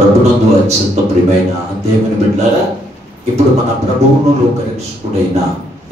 ప్రభునందు అత్యంత ప్రియమైన దేవుని బిడ్డలారా, ఇప్పుడు మన ప్రభువును లోకరక్షకుడైన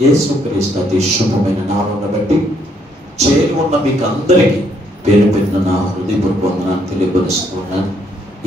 యేసుక్రీస్తు అతి శుభమైన నామమును బట్టి చేరి ఉన్న మీకు అందరికీ పేరు పేరున నా హృదయపూర్వక వందనాలు తెలియపరుస్తూ ఉన్నాను.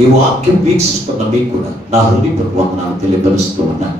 ఈ వాక్యం వీక్షిస్తున్న మీకు కూడా నా హృదయపూర్వక వందనాలు తెలియపరుస్తూ ఉన్నాను.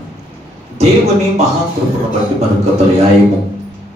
దేవుని మహాకృపను బట్టి మరొక పర్యాయము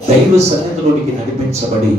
దైవ సన్నిధిలోనికి నడిపించబడి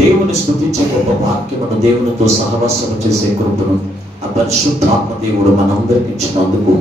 దేవుని స్తుతించే గొప్ప వాక్యమును, దేవునితో సహవాసం చేసే కృపను ఆ పరిశుద్ధాత్మ దేవుడు మనందరికి ఇచ్చినందుకు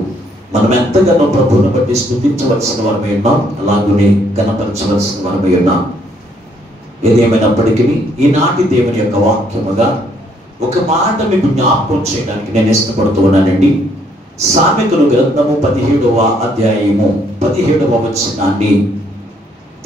మనం ఎంతగానో ప్రభువుని బట్టి స్తుతించవలసిన వారమై ఉన్నాం, అలాగనే గణపరచవలసిన వారమై ఉన్నాం. ఏదేమైనప్పటికీ ఈనాటి దేవుని యొక్క వాక్యముగా ఒక మాట మీకు జ్ఞాపకం చేయడానికి నేను ఇష్టపడుతూ ఉన్నానండి. సామెతల గ్రంథము 17వ అధ్యాయము 17వ వచనాన్ని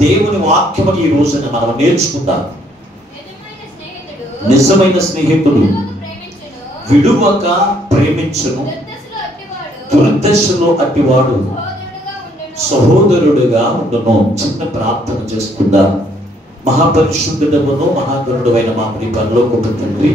దేవుని వాక్యము ఈ రోజున మనం నేర్చుకుందాం. నిజమైన స్నేహితుడు విడువక ప్రేమించును, దుర్దశలో అట్టివాడు సహోదరుడుగా ఉండును. చిన్న ప్రార్థన చేసుకుందా. మహాపరిశుద్ధుడమును మహాగణుడు అయిన మా ప్రియ పరలోకపు తండ్రి,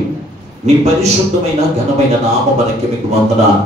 నీ పరిశుద్ధమైన ఘనమైన నామమునకి మీకు వందనాలు.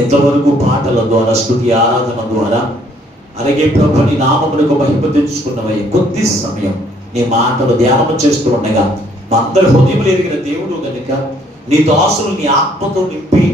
ఎంతవరకు పాటల ద్వారా, స్తుతి ఆరాధన ద్వారా, అలాగే ప్రభు నీ నామమునకు మహిమ తెచ్చుకున్నవయ్య కొద్ది సమయం నీ మాటలు ధ్యానం చేస్తూ ఉండగా మా అందరి హృదయములు ఎరిగిన దేవుడు గనుక నీ దాసులు నీ ఆత్మతో నింపి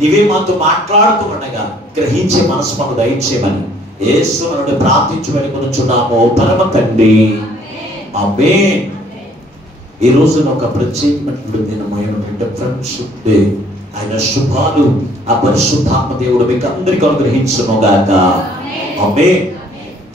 నీవే మాతో మాట్లాడుతూ ఉండగా గ్రహించే మనసు మాకు దయచేయమని యేసుని ప్రార్థించి వెళ్ళుకొనుచున్నాము పరమ తండ్రి, ఆమేన్. ఈ రోజున ఒక ప్రత్యేకమైనటువంటి దినమైన ఫ్రెండ్షిప్ డే. ఆయన శుభాలు ఆ పరిశుద్ధాత్మ దేవుడు మీకు అందరికీ అనుగ్రహించును గాక. ఆమేన్.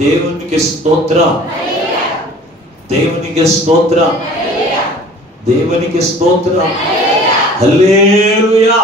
దేవునికి స్తోత్రం, దేవునికి స్తోత్రం, దేవునికి స్తోత్రం. హల్లెలూయా.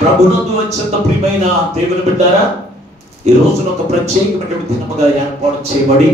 ప్రభునందు అత్యంత ప్రియమైన దేవుని బిడ్డారా, ఈ రోజున ఒక ప్రత్యేకమైనటువంటి దినముగా ఏర్పాటు చేయబడి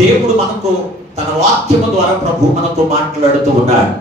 దేవుడు మనతో తన వాక్యము ద్వారా ప్రభు మనతో మాట్లాడుతూ ఉన్నాడు.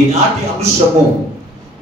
ఈనాటి అంశము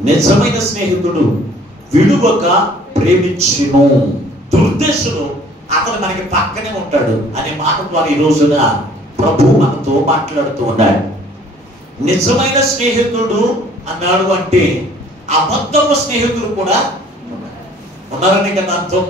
నిజమైన స్నేహితుడు విడువక ప్రేమించును, దుర్దశలో అతను మనకి పక్కనే ఉంటాడు అనే మాట ద్వారా ఈ రోజున ప్రభు మనతో మాట్లాడుతూ ఉన్నాడు. నిజమైన స్నేహితుడు అన్నాడు అంటే అబద్ధము స్నేహితులు కూడా ఉన్నారని కదా అర్థం.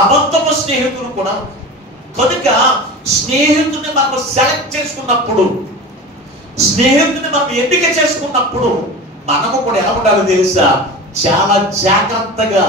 అబద్ధము స్నేహితులు కూడా. కనుక స్నేహితుడిని మనం సెలెక్ట్ చేసుకున్నప్పుడు, స్నేహితుడిని మనం ఎన్నిక చేసుకున్నప్పుడు మనము కూడా ఎలా ఉండాలో తెలుసా? చాలా జాగ్రత్తగా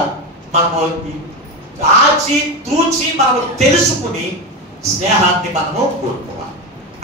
మనము ఆచి తూచి మనము తెలుసుకుని స్నేహాన్ని మనము కోరుకోవాలి.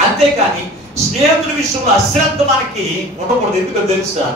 అంతేకాని స్నేహితుల విషయంలో అశ్రద్ధ మనకి ఉండకూడదు. ఎందుకో తెలుసా?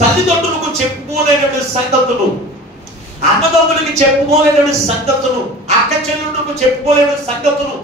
తల్లిదండ్రులకు చెప్పుకోలేనటువంటి సంగతులు, అన్నదమ్ములకి చెప్పుకోలేనటువంటి సంగతులు, అక్క చెల్లెళ్ళకు చెప్పుకోలేని సంగతులు,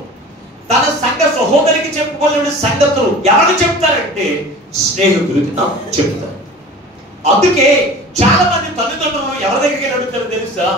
తన సంఘ సహోదరికి చెప్పుకోలేని సంగతులు ఎవరికి చెప్తారంటే స్నేహితులకి చెప్తారు. అందుకే చాలా మంది తల్లిదండ్రులు ఎవరి దగ్గరికి అడుగుతారో తెలుసా?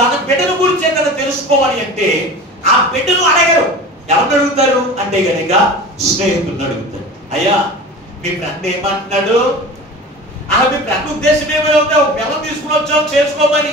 తన బిడ్డను గురించి ఏదైనా తెలుసుకోవాలి అంటే ఆ బిడ్డను అడగరు. ఎవరిని అడుగుతారు అంటే కనుక స్నేహితుడిని అడుగుతారు. అయ్యా మీ ఫ్రెండ్ ఏమంటున్నాడు, మీ ఫ్రెండ్ ఉద్దేశం ఏమై ఉందో పిల్లలు తీసుకుని వచ్చావు చేసుకోమని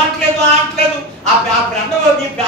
అంటలేదు, అంటలేదు. ఆ ఫ్రెండ్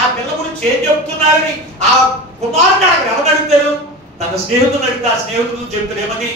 ఆ పిల్ల గురించి ఏం చెప్తున్నారని ఆ కుమారుడు ఎవరు అడుగుతారు? తన స్నేహితులు అడిగితే ఆ స్నేహితులు చెప్తారు ఏమని?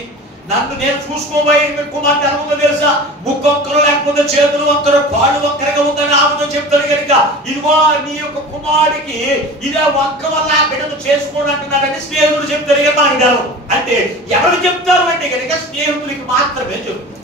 నన్ను నేను చూసుకోబోయే కుమార్తె అనుకుందో తెలుసా? ముక్కు వంకరు లేకపోతే చేతులు వంకరు, కాళ్ళు వంకరగా ఉందని ఆమెతో చెప్తాడు. కనుక ఇదిగో నీ యొక్క కుమారుడికి ఇదే వంక వల్ల ఆ బిడ్డను చేసుకోండి అంటున్నాడని స్నేహితులు చెప్తారు. ఏమంటారు అంటే ఎవరు చెప్తారు అంటే కనుక స్నేహితులకి మాత్రమే చెప్తారు.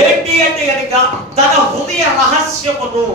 ఏంటి అంటే కనుక తన హృదయ రహస్యమును,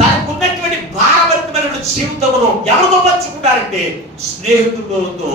తనకున్నటువంటి భారభరితమైన జీవితమును ఎవరితో పంచుకుంటారంటే స్నేహితులతో.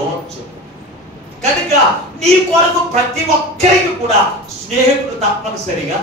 కనుక నీ కొరకు ప్రతి ఒక్కరికి కూడా స్నేహితుడు తప్పనిసరిగా.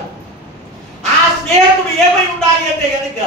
ఆ స్నేహితుడు ఏమై ఉండాలి అంటే కనుక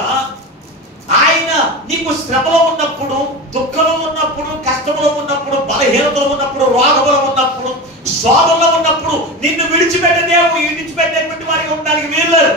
ఆయన నీకు శ్రమలో ఉన్నప్పుడు, దుఃఖంలో ఉన్నప్పుడు, కష్టంలో ఉన్నప్పుడు, బలహీనతలో ఉన్నప్పుడు, రోగంలో ఉన్నప్పుడు, శోధంలో ఉన్నప్పుడు నిన్ను విడిచిపెట్టేటువంటి వారికి ఉండడానికి వీల్లేదు.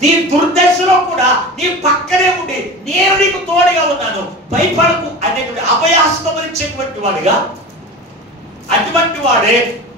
నీ దుర్దశలో కూడా నీ పక్కనే ఉండి నేను నీకు తోడుగా ఉన్నాను, భయపడకు అనేటువంటి అభయాస్తమరించేటువంటి వాడిగా, అటువంటి వాడే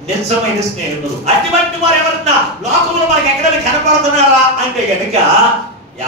నిజమైన స్నేహితుడు. అటువంటి వారు ఎవరన్నా లోకంలో మనకి ఎక్కడైనా కనపడుతున్నారా అంటే కనుక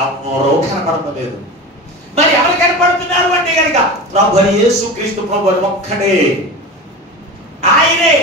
ఎవరో కనపడలేదు. మరి ఎవరు కనపడుతున్నారు అంటే కనుక ప్రభు యేసుక్రీస్తు ప్రభు ఒక్కడే. ఆయనే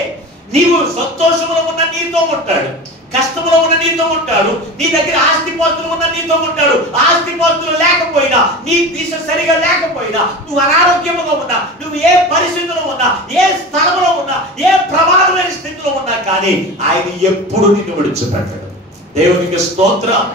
నీవు సంతోషంలో ఉన్న నీతో ఉంటాడు, కష్టం కష్టంలో ఉన్న నీతో ఉంటాడు. నీ దగ్గర ఆస్తిపాస్తులు ఉన్న నీతో ఉంటాడు. ఆస్తిపాస్తులు లేకపోయినా, నీ దిశ సరిగా లేకపోయినా, నువ్వు అనారోగ్యంగా ఉన్నా, నువ్వు ఏ పరిస్థితిలో ఉన్నా, ఏ స్థలంలో ఉన్నా, ఏ ప్రమాదమైన స్థితిలో ఉన్నా కానీ ఆయన ఎప్పుడు నిన్ను విడిచిపెట్టాడు. దేవునికి స్తోత్రం.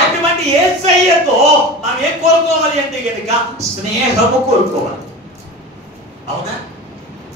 అటువంటి యేసయ్యతో మనం ఏం కోరుకోవాలి అంటే కనుక స్నేహము కోరుకోవాలి. అవునా?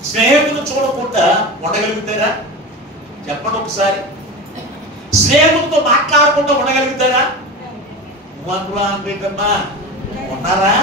స్నేహితులు చూడకుండా ఉండగలుగుతారా? చెప్పండి ఒకసారి. స్నేహితులతో మాట్లాడకుండా ఉండగలుగుతారా? ఉన్నారా?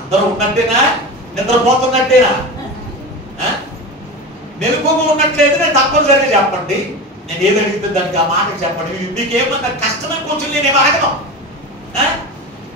అందరూ ఉన్నట్టేనా? నిద్రపోతున్నట్టేనా? మెలుగుగా ఉన్నట్లయితే నేను తప్పనిసరిగా చెప్పండి. నేను ఏది అడిగితే దానికి ఆ మాట చెప్పండి. మీకేమన్నా కష్టమైన కూర్చుని నేనేమో అడగను.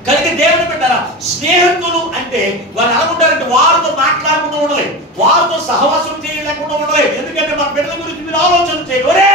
కనుక దేవుని పెట్టారా, స్నేహితులు అంటే వాళ్ళు అనుకుంటారంటే వారితో మాట్లాడకుండా ఉండలేదు, వారితో సహవాసం చేయలేకుండా ఉండలేదు. ఎందుకంటే మన బిడ్డల గురించి మీరు ఆలోచన చేయండి. ఒరే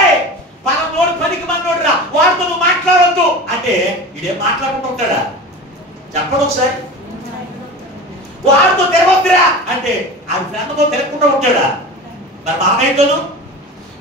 పనోడు పనికి మనోడు రా, వారితో నువ్వు మాట్లాడొద్దు అంటే ఇదేం మాట్లాడకుండా ఉంటాడా? చెప్పండి ఒకసారి. వారితో తిరగొద్దురా అంటే ఆ ఫ్రెండ్తో తిరగకుండా ఉంటాడా? మరి మనమైతేను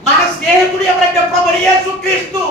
మన స్నేహితుడు ఎవరంటే ప్రభువు యేసుక్రీస్తు.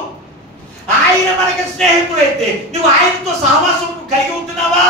ఆయన మనకి స్నేహితుడైతే నువ్వు ఆయనతో సహవాసం కలిగి ఉంటున్నావా?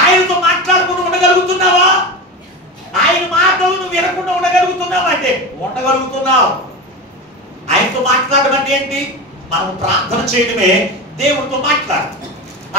ఆయనతో మాట్లాడుకుంటూ ఉండగలుగుతున్నావా? ఆయన మాటలు నువ్వు వినకుండా ఉండగలుగుతున్నావా అంటే ఉండగలుగుతున్నావు. ఆయనతో మాట్లాడడం అంటే ఏంటి? మనం ప్రార్థన చేయడమే దేవుడితో మాట్లాడటం.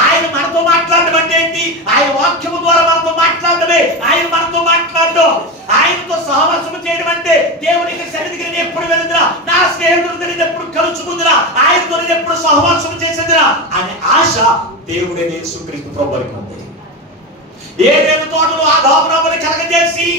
ఆయన మనతో మాట్లాడడం అంటే ఏంటి? ఆయన వాక్యము ద్వారా మనతో మాట్లాడడమే ఆయన మనతో మాట్లాడడం. ఆయనతో సహవాసం చేయడం అంటే దేవునికి సన్నిధికి నేను ఎప్పుడు వెళ్తున్నా, నా స్నేహితులతో నేను ఎప్పుడు కలుసుకుందిరా, ఆయనతో నేను ఎప్పుడు సహవాసం చేసేదిరా అనే ఆశ దేవుడే యేసుక్రీస్తు ప్రభువుకి ఉంది. ఏదేను తోటలో ఆ దావరాముని కలగజేసి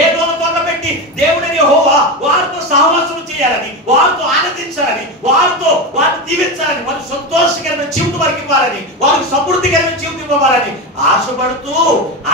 ఏదోను తోట పెట్టి దేవుడిని యెహోవా వారితో సహవాసం చేయాలని, వారితో ఆనందించాలని, వారితో వారిని దీవించాలని, వారి సంతోషకరమైన జీవితం వారికి ఇవ్వాలని, వారికి సమృద్ధికరమైన జీవితం ఇవ్వాలని ఆశపడుతూ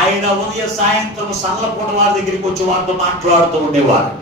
ఆయన ఉదయ సాయంత్రం సన్నపూట వారి దగ్గరికి వచ్చి వారితో మాట్లాడుతూ ఉండేవారు.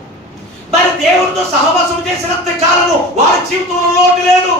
మరి దేవుడితో సహవాసం చేసినంత కాలము వారి జీవితంలో లోటు లేదు,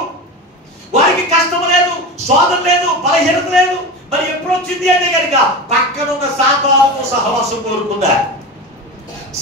వారికి కష్టం లేదు, శోధన లేదు, బలహీనత లేదు. మరి ఎప్పుడు వచ్చింది అంటే కనుక పక్కనున్న సాతానుతో సహవాసం కోరుకుందా,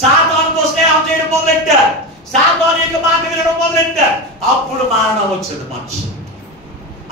సాతానుతో స్నేహం చేయడం మొదలెట్టారు, సాతాను యొక్క మాట వినడం మొదలెట్టారు. అప్పుడు మరణం వచ్చింది మనిషి.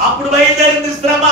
అప్పుడు బయలుదేరింది శ్రమ,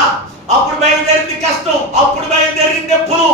అప్పుడు బయలుదేరింది కష్టం, అప్పుడు బయలుదేరింది నొప్పులు.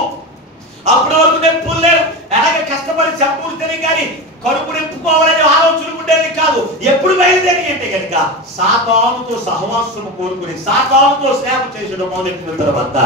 అప్పటి వరకు నొప్పులు లేవు, అలాగే కష్టపడి చెప్పులు తిని కానీ కడుపు నింపుకోవాలనే ఆలోచన ఉండేది కాదు. ఎప్పుడు బయలుదేరి అంటే కనుక సాతానుతో సహవాసం కోరుకుని సాతానుతో స్నేహం చేసడం మొదలెట్టిన తర్వాత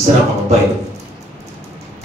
శ్రమను బయలుదేరి.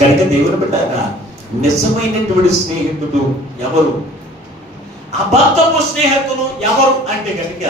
కనుక దేవుని బిడ్డగా నిజమైనటువంటి స్నేహితుడు ఎవరు, అబద్ధపు స్నేహితులు ఎవరు అంటే కనుక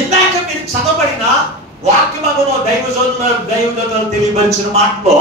ఇందాక మీరు చదవబడిన వాక్యములో దైవజనులు తెలియపరిచిన మాటలో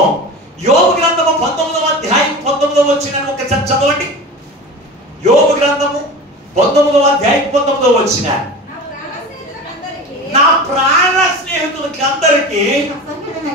యోబు గ్రంథము 19వ అధ్యాయం 19వ వచనం ఒక చదవండి. యోబు గ్రంథము 19వ అధ్యాయం 19వ వచనం. నా ప్రాణ స్నేహితులకి అందరికీ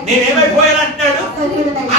నేనేమైపోయానంటాడు,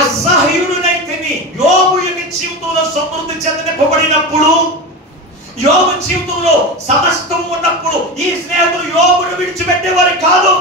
అసహ్యుడునైతిని. యోబు యొక్క జీవితంలో సమృద్ధి చెందనివ్వబడినప్పుడు, యోబు జీవితంలో సమస్తం ఉన్నప్పుడు ఈ స్నేహితులు యోబును విడిచిపెట్టేవారు కాదు.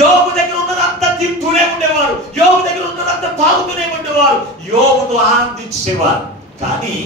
యోబు దగ్గర ఉన్నదంతా తింటూనే ఉండేవారు, యోబు దగ్గర ఉన్నదంతా తాగుతూనే ఉండేవారు, యోబును ఆనందించేవారు. కానీ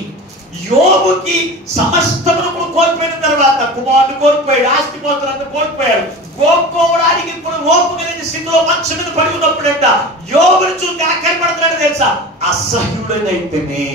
యోబుకి సమస్తమును కోల్పోయిన తర్వాత కుమారుడు కోల్పోయాడు, ఆస్తిపాస్తులంతా కోల్పోయాడు. కోల్పోవడానికి ఇప్పుడు ఓపు కలిగిన స్థితిలో మంచం మీద పడి ఉన్నప్పుడంట యోబుని చూసి ఎలా కనపడుతున్నాడు తెలుసా, అసహ్యుడనైతేనే.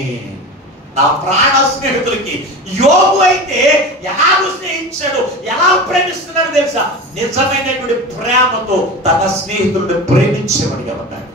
నా ప్రాణ స్నేహితులకి యోబు అయితే ఎలాగూ స్నేహించాడు, ఎలా ప్రేమిస్తున్నాడు తెలుసా, నిజమైనటువంటి ప్రేమతో తన స్నేహితుడిని ప్రేమించేవాడిగా ఉన్నాడు.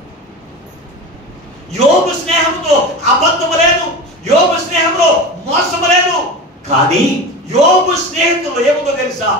యోబు స్నేహంతో అబద్ధము లేదు, యోబు స్నేహంలో మోసము లేదు. కానీ యోబు స్నేహితులు ఏముందో తెలుసా,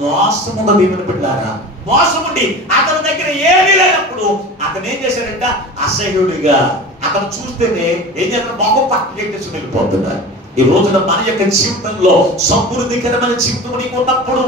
మోసముగా దేవుని బిడ్డలారా, మోసముండి అతని దగ్గర ఏమీ లేనప్పుడు అతను ఏం చేశాడంట, అసహ్యుడిగా అతను చూస్తేనే ఏం చేస్తాడు, మొహం పక్కన ఎక్కేసి వెళ్ళిపోతున్నాడు. ఈ రోజున మన యొక్క జీవితంలో సమృద్ధికరమైన జీవితం నీకు ఉన్నప్పుడు,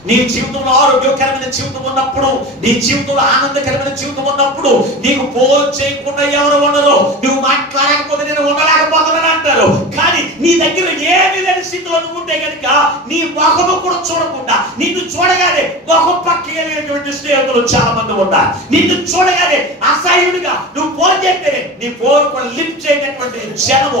నీ జీవితంలో ఆరోగ్యకరమైన జీవితం ఉన్నప్పుడు, నీ జీవితంలో ఆనందకరమైన జీవితం ఉన్నప్పుడు నీకు ఫోన్ చేయకుండా ఎవరు ఉండరు, నువ్వు మాట్లాడకపోతే నేను ఉండలేకపోతున్నాను అంటారు. కానీ నీ దగ్గర ఏమీ లేని స్థితిలో నువ్వు ఉంటే కనుక పైగా నీ ముఖము కూడా చూడకుండా నిన్ను చూడగానే ముఖం పక్కనేటువంటి స్నేహితులు చాలా మంది ఉన్నారు. నిన్ను చూడగానే అసహ్యుడిగా నువ్వు ఫోన్ చేస్తేనే నీ ఫోన్ కూడా లిఫ్ట్ చేయనటువంటి జనము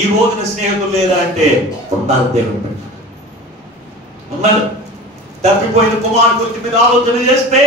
ఈ రోజున స్నేహితులు లేదా అంటే ఉన్నారు. దేవుడు ఉన్నారు. తప్పిపోయిన కుమారుడు గురించి మీరు ఆలోచన చేస్తే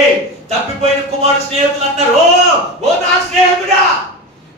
తప్పిపోయిన కుమారుడు స్నేహితులు అన్నారు, ఓ నా స్నేహితుడా,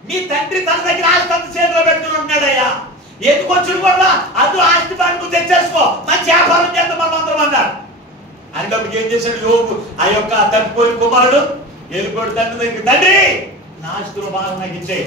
మీ తండ్రి తన దగ్గర ఆస్తి అంత చేతిలో పెట్టుకుని ఉన్నాడయ్యా, ఎందుకు వచ్చి కూడా అందులో ఆస్తి బాగా నువ్వు తెచ్చేసుకో, మంచి వ్యాపారం చేద్దాం మనం అందరం అన్నారు. అనేటప్పుడు ఏం చేశాడు యోబు? ఆ యొక్క తప్పిపోయిన కుమారుడు వెళ్ళిపోయాడు తండ్రి దగ్గర, తండ్రి నా ఆస్తిలో బాగా నాకు ఇచ్చేయి,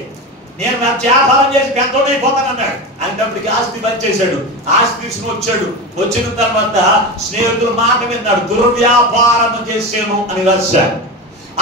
నేను నా వ్యాపారం చేసి పెద్దోడైపోతాను అన్నాడు. అనేటప్పటికి ఆస్తి పనిచేశాడు. ఆస్తి తీసుకుని వచ్చాడు. వచ్చిన తర్వాత స్నేహితుల మాట విన్నాడు. దుర్వ్యాపారం చేసాను అని రాశాడు.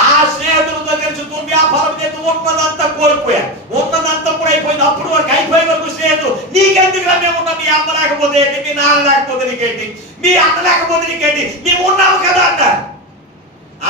ఆ స్నేహితుల దగ్గర నుంచి దుర్వ్యాపారం చేసి ఉన్నదంతా కోల్పోయాడు. ఉన్నదంతా కూడా అయిపోయింది. అప్పుడు వరకు అయిపోయే వరకు స్నేహితులు, నీకెందుకు మేము ఉన్నాం, మీ అమ్మ లేకపోతే ఏంటి, మీ నాన్న లేకపోతే నీకేంటి, మీ అన్న లేకపోతే నీకేంటి, మేము ఉన్నాము కదా అన్నారు.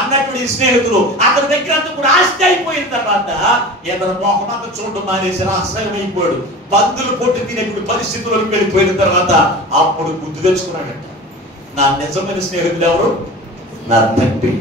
అన్నప్పుడు ఈ స్నేహితులు అతని దగ్గర అంతా కూడా ఆస్తి అయిపోయిన తర్వాత ఇతను మొహమంతా చూడడం మానేసి ఆశ్రయం అయిపోయాడు. పందులు పొట్టి తినేటువంటి పరిస్థితుల్లోకి వెళ్ళిపోయిన తర్వాత అప్పుడు గుర్తు తెచ్చుకున్నాడంట, నా నిజమైన స్నేహితులు ఎవరు? నా తండ్రి.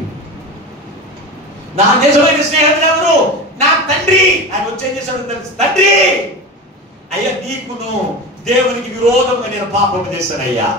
నా నిజమైన స్నేహితులు ఎవరు? నా తండ్రి. ఆయన వచ్చేం చేశాడు తెలుసు? తండ్రి, అయ్యా నీకును దేవునికి విరోధంగా నేను పాపం చేశానయ్యా,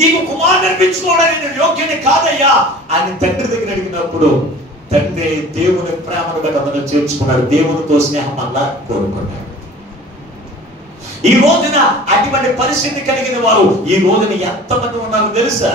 నీకు కుమారుని అనిపించుకోవడానికి నేను యోగ్యని కాదయ్యా అని తండ్రి దగ్గర అడిగినప్పుడు తండ్రి దేవుని ప్రేమను బట్టి అతను చేర్చుకున్నాడు. దేవునితో స్నేహం అలా కోరుకున్నాడు. ఈ రోజున అటువంటి పరిస్థితి కలిగిన వారు ఈ రోజున ఎంతమంది ఉన్నారో తెలుసా?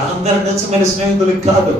అందరూ నిజమైన స్నేహితులు కాదు.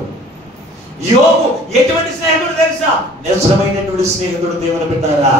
యోబు ఎటువంటి స్నేహితుడు తెలుసా? నిజమైనటువంటి స్నేహితుడు. దేవుని పెట్టారా?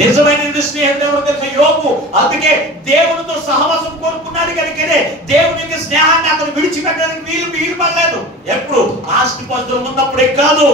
నిజమైన స్నేహితుడు ఎవరు తెలుసా? యోబు. అందుకే దేవునితో సహవాసం కోరుకున్నాడు కనుకనే దేవునికి స్నేహాన్ని అతను విడిచిపెట్టడానికి వీలు పడలేదు. ఎప్పుడు? ఆస్తిపస్తులు ఉన్నప్పుడే కాదు,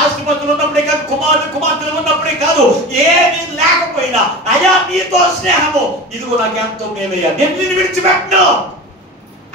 ఆస్తిపస్తులు ఉన్నప్పుడే కాదు, కుమార్తెలు ఉన్నప్పుడే కాదు, ఏమీ లేకపోయినా అయ్యా నీతో స్నేహము ఇదిగో నాకు ఎంతో మేలయ్యా, నేను నిన్ను విడిచిపెట్టను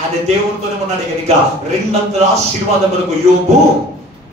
అని దేవునితోనే ఉన్నాడు కనుక రెండంతల ఆశీర్వాదం వరకు యోబు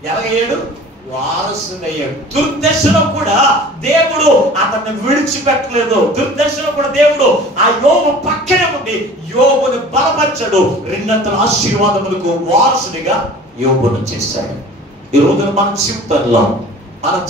ఎలాగయ్యాడు? వారసుడయ్యాడు. దుర్దశలో కూడా దేవుడు అతన్ని విడిచిపెట్టలేదు. దుర్దశలో కూడా దేవుడు ఆ యోబు పక్కనే ఉండి యోబుని బలపరచాడు. రెండంతల ఆశీర్వాదములకు వారసుడిగా యోబును చేశాడు. ఈ రోజున మన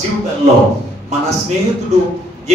జీవితంలో మన స్నేహితుడు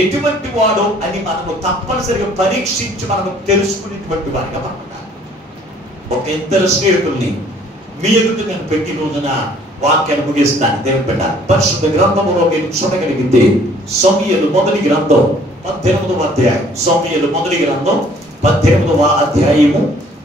ఎటువంటి వాడు అని మనము తప్పనిసరిగా పరీక్షించి మనము తెలుసుకునేటువంటి వారిగా మనం ఉండాలి. ఒక ఇద్దరు స్నేహితుల్ని మీ ఎదుట నేను పెట్టి రోజున వాక్యాన్ని ముగిస్తాను. దేవుని బిడ్డ, పరిశుద్ధ గ్రంథములో మీరు చూడగలిగితే సమూయేలు మొదటి గ్రంథం 18వ అధ్యాయం, సమూయేలు మొదటి గ్రంథం 18వ అధ్యాయము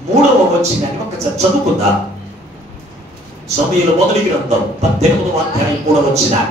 3వ వచనాన్ని ఒకసారి చదువుకుందాం. సమూయేలు మొదటి గ్రంథం 18వ అధ్యాయం 3వ వచనం.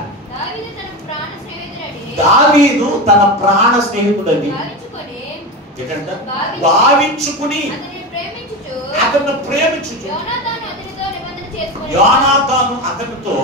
దావీదు తన ప్రాణ స్నేహితుడని భావించుకుని అతను ప్రేమించుచు యోనాతాను అతనితో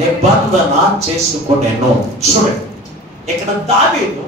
నిబంధన చేసుకొనెను. చూడండి, ఇక్కడ దావీదు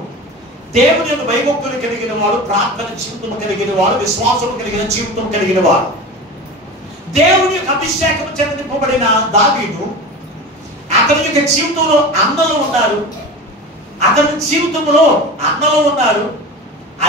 దేవుని యొక్క భయభక్తులు కలిగిన వాడు, ప్రార్థన జీవితం కలిగిన వాడు, విశ్వాసం కలిగిన జీవితం కలిగిన వాడు, దేవుని యొక్క అభిషేకం చేత నింపబడిన దావీదు అతని యొక్క జీవితంలో అన్నలు ఉన్నారు. అతని జీవితంలో అన్నలు ఉన్నారు.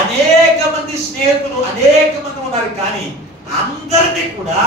అనేక మంది స్నేహితులు అనేక మంది ఉన్నారు. కానీ అందరినీ కూడా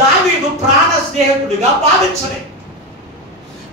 దావీదు ప్రాణ స్నేహితుడిగా భావించలే.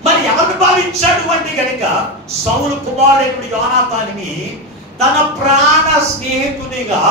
మరి ఎవరిని భావించాడు అంటే కనుక సౌలు కుమారుడు యోనాతానుని తన ప్రాణ స్నేహితునిగా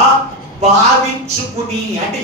భావించుకుని, అంటే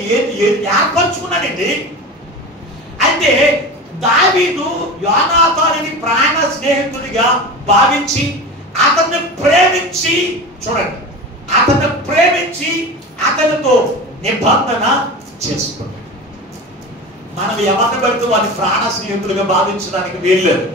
ఏర్పరచుకున్నాడండి. అంటే దావీదు యోనాతానుని ప్రాణ స్నేహితుడిగా భావించి అతన్ని ప్రేమించి, చూడండి, అతన్ని ప్రేమించి అతనితో నిబంధన చేసుకున్నాడు. మనం ఎవరిని పడితే వారిని ప్రాణ స్నేహితులుగా భావించడానికి వీల్లేదు.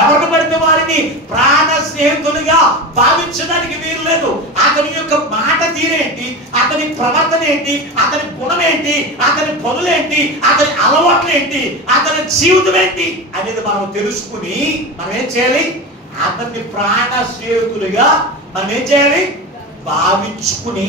ఎవరిని పడితే వారిని ప్రాణ స్నేహితులుగా భావించడానికి వీల్లేదు. అతని యొక్క మాట తీరేంటి, అతని ప్రవర్తన ఏంటి, అతని గుణం ఏంటి, అతని పనులేంటి, అతని అలవాట్లు ఏంటి, అతని జీవితం ఏంటి అనేది మనం తెలుసుకుని మనం ఏం చేయాలి? అతన్ని ప్రాణ స్నేహితులుగా మనం ఏం చేయాలి? భావించుకుని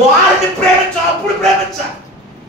వారిని ప్రేమించాలి. అప్పుడు ప్రేమించాలి.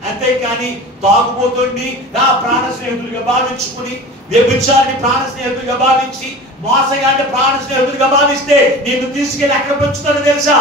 అంతేకాని తాగుబోతుండి నా ప్రాణ స్నేహితులుగా భావించుకుని, వ్యభిచారిని ప్రాణ స్నేహితులుగా భావించి, మోసగాడి ప్రాణ స్నేహితుడిగా భావిస్తే నిన్ను తీసుకెళ్లి ఎక్కడ పెంచుతాడో తెలుసా?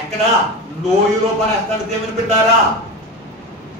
ఎక్కడ? లోయలో పడేస్తాడు. దేవుని బిడ్డారా,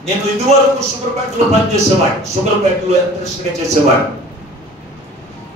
నేను ఇదివరకు షుగర్పేటలో పనిచేసేవాడు, షుగర్పేటలో ఎలక్ట్రిషియన్గా చేసేవాడు.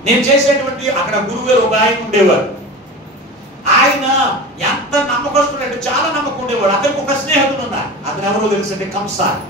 నేను చేసేటువంటి అక్కడ గురువుగారు ఒక ఆయన ఉండేవాడు. ఆయన ఎంత నమ్మకస్తుడంటే చాలా నమ్మకం ఉండేవాడు. అతనికి ఒక స్నేహితుడు ఉన్నాడు. అతను ఎవరో తెలుసండి? కంసాల్.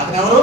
అతను ఎవరు?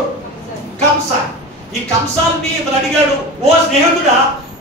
కంసాల్. ఈ కంసాల్ని ఇతను అడిగాడు, ఓ స్నేహితుడా,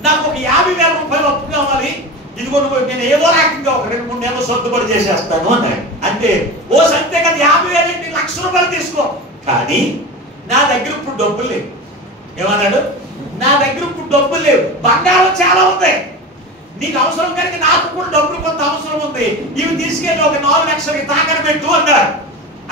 నాకు ఒక 50,000 రూపాయలు అప్పు కావాలి, ఇదిగో నేను ఏదో రకంగా ఒక 2-3 నెలలు సర్దుబాటు చేసేస్తాను అన్నాడు. అంటే ఓ సంతే కదా 50,000 1,00,000 తీసుకో, కానీ నా దగ్గర ఇప్పుడు డబ్బులు లేవు. ఏమన్నాడు? నా దగ్గర ఇప్పుడు డబ్బులు లేవు, బంగారం చాలా ఉంది, నీకు అవసరం కనుక నాకు కూడా డబ్బులు కొంత అవసరం ఉంది, ఇవి తీసుకెళ్ళి ఒక 4 లక్షలకి తాకట్టు పెట్టు అన్నాడు.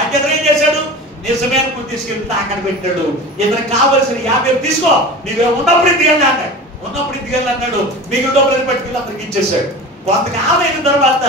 అంటే ఇతను ఏం చేశాడు? నిజమే అనుకుని తీసుకెళ్ళి తాకట్టు పెట్టాడు. ఇతనికి కావలసిన 50,000 తీసుకో, నీకు ఉన్నప్పుడు ఇంటికెళ్ళి అన్నాడు. ఉన్నప్పుడు ఇంటికెళ్ళి అన్నాడు. మిగిలిన డబ్బులు పట్టుకెళ్ళి అతనికి ఇచ్చేసాడు. కొంతకాలం అయిన తర్వాత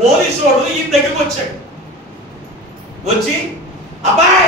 పోలీసు వాడు ఈయన దగ్గరికి వచ్చాడు. వచ్చి, అబ్బాయి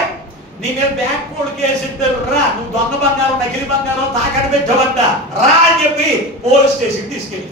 నీ మీద బ్యాంక్ కోడ్ కేసు ఇద్దరు రా, నువ్వు దొంగ బంగారం నకిలీ బంగారం తాకట్టు పెట్టావంట రా అని చెప్పి పోలీస్ స్టేషన్ తీసుకెళ్ళి,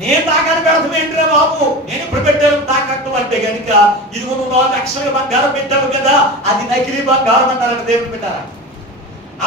నేను తాకట్టు పెడతాం ఏంటిరా బాబు, నేను ఇప్పుడు పెట్టాను తాకట్టు అంటే కనుక ఇదిగో నువ్వు 4 లక్షల బంగారం పెట్టావు కదా, అది నకిలీ బంగారం అన్నారంట. దేవుని పెట్టారా?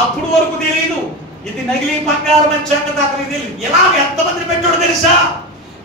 అప్పుడు వరకు తెలియదు ఇది నకిలీ బంగారం అని సంగతి అతనికి తెలియదు. ఇలా ఎంతమందిని పెట్టాడు తెలుసా?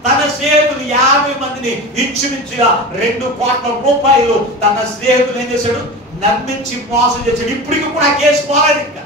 తన స్నేహితులు 50 మందిని ఇంచుమించుగా 2 కోట్ల రూపాయలు తన స్నేహితులు ఏం చేశాడు? నమ్మించి మోసం చేశాడు. ఇప్పటికి కూడా కేసు పోలేదు. ఇంకా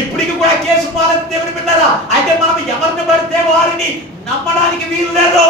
ఇప్పటికి కూడా కేసు పోలేదు. దేవుని బిడ్డలారా, అంటే మనం ఎవరిని పడితే వారిని నమ్మడానికి వీలు లేదు.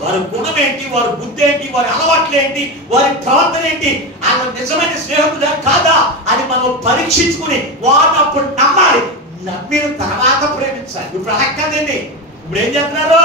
వారి గుణం ఏంటి, వారి బుద్ధి ఏంటి, వారి అలవాట్లు ఏంటి, వారి ప్రవర్తన ఏంటి, ఆయన నిజమైన స్నేహితుడా కాదా అని మనం పరీక్షించుకుని వారిని అప్పుడు నమ్మాలి. నమ్మిన తర్వాత ప్రేమించాలి. ఇప్పుడు అలా కాదండి. ఇప్పుడు ఏం చేస్తున్నారు?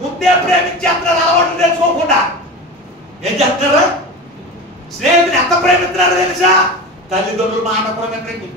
ముందే ప్రేమించేస్తున్నారు, అలవాట్లు తెలుసుకోకుండా. ఏం చేస్తున్నారు? స్నేహితుని ఎంత ప్రేమిస్తున్నారు తెలుసా? తల్లిదండ్రుల మాట కూడా వినండి.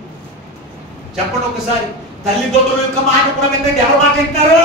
చెప్పండి ఒకసారి, తల్లిదండ్రుల యొక్క మాట కూడా వినండి. ఎవరి మాట వింటారు?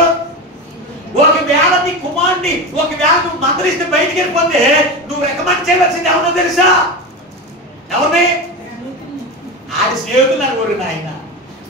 ఒకవేళ నీ కుమారుని ఒకవేళ నువ్వు మందలిస్తే బయటికి వెళ్ళిపోతే నువ్వు రికమెండ్ చేయవలసింది ఎవరో తెలుసా? ఎవరిని? ఆడి స్నేహితులు అనుకోరు. ఆయన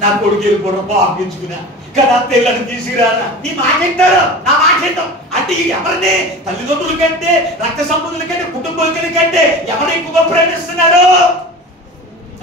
నా కొడుకు వెళ్ళిపోవడం బాగించుకున్నా కదా, తెల్లని తీసుకురారా, నీ మాట వింటారు, నా మాట వింటాం అంటే ఎవరిని? తల్లిదండ్రుల కంటే, రక్త సంబంధుల కంటే, కుటుంబీకుల కంటే ఎవరు ఎక్కువగా ప్రేమిస్తున్నాడు?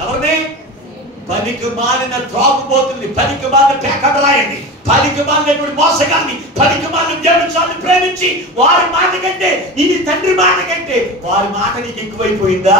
ఎవరిని? పనికి మాలిన త్రాగుబోతుంది, పనికి మాలిన పేకడరాయండి, పనికి మాలినటువంటి మోసగాన్ని, పనికి మాలిన వ్యభిచారాన్ని ప్రేమించి వారి మాట కంటే, ఇది తండ్రి మాట కంటే వారి మాట నీకు ఎక్కువైపోయిందా?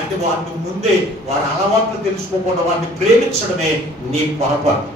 అంటే వారిని ముందే వారి అలవాట్లు తెలుసుకోకుండా వారిని ప్రేమించడమే నీ పొరపాటు.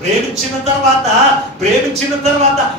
ప్రేమించిన తర్వాత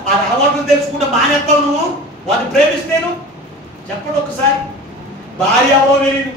వారి అలవాట్లు తెలుసుకుంటే మానేస్తావు నువ్వు. వారిని ప్రేమిస్తేను చెప్పండి ఒకసారి. భార్య ఎవరో తెలియదు,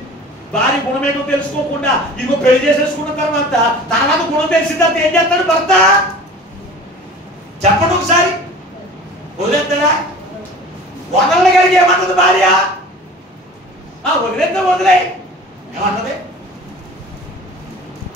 భార్య గుణమేటో తెలుసుకోకుండా ఇదిగో పెళ్లి చేసేసుకున్న తర్వాత గుణం తెలిసిన తర్వాత ఏం చేస్తాడు భర్త? చెప్పండి ఒకసారి. వదిలేస్తాడా? వదలగలిగే ఏమన్నది భార్య? వదిలేద్దా? వదిలే ఏమన్నది?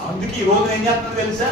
అందుకే ఈ రోజు ఏం చేస్తున్నారు తెలుసా?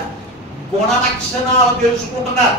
గుణ లక్షణాలు తెలుసుకుంటున్నారు.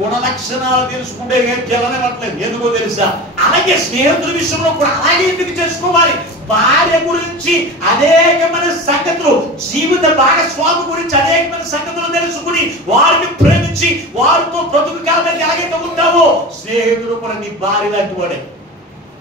గుణ లక్షణాలు తెలుసుకుంటే గెలవట్లేదు. ఎందుకో తెలుసా? అలాగే స్నేహితుల విషయంలో కూడా అలాగే ఎందుకు చేసుకోవాలి? భార్య గురించి అనేకమైన సంగతులు, జీవిత భాగస్వామి గురించి అనేకమైన సంగతులు తెలుసుకుని వారిని ప్రేమించి వారితో బ్రతుకు కాదని ఎలాగైతే ఉంటావో స్నేహితుడు కూడా నీ భార్య లాంటి వాడే.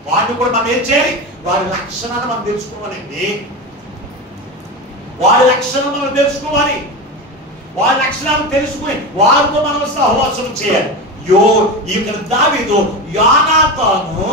వారిని కూడా మనం ఏం చేయాలి? వారి లక్షణాలు మనం తెలుసుకోవాలండి. వారి లక్షణాలు మనం తెలుసుకోవాలి. వారి లక్షణాలు తెలుసుకుని వారితో మనం సహవాసం చేయాలి. ఇక్కడ దావీదు యోనాతాను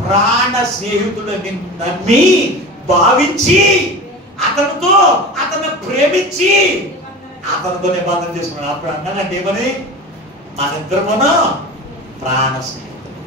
ప్రాణ స్నేహితుడిని నమ్మి భావించి అతను ప్రేమించి అతనితో నిబంధన చేసుకున్నాడు. అప్పుడు అన్నానంటే ఏమని? మన ఇద్దరమును ప్రాణ స్నేహితులు,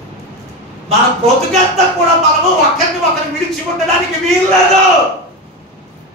మన బ్రతుకంతా కూడా మనము ఒకరిని విడిచి ఉండడానికి వీలు లేదు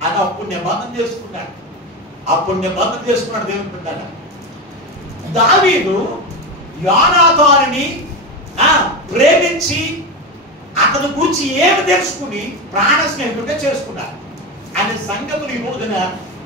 అని అప్పుడు నిబంధన చేసుకున్నాడు. దేవుని బిడ్డలారా, దావీదు యోనాతానుని ప్రేమించి అతని గురించి ఏమి తెలుసుకుని ప్రాణ స్నేహితుడిగా చేసుకున్నాడు అనే సంగతులు ఈ రోజున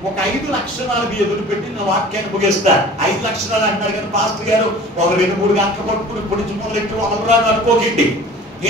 ఒక 5 లక్షణాలు మీ ఎదురు పెట్టి నా వాక్యాన్ని ముగిస్తారు. 5 లక్షణాలు అంటారు కానీ పాస్టర్ గారు ఒక 2-3 గంటలు పట్టుకుని పొడిచి మొదలెట్టి ఒకరు అనుకోకండి.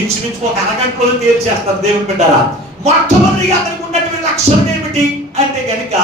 ఇంచుమించు ఒక అరగంటలో తేల్చేస్తారు. దేవుని బిడ్డలారా, మొట్టమొదటిగా అతనికి ఉన్నటువంటి లక్షణం ఏమిటి? అంటే కనుక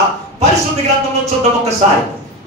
పరిశుద్ధ గ్రంథంలో చూద్దాం ఒకసారి.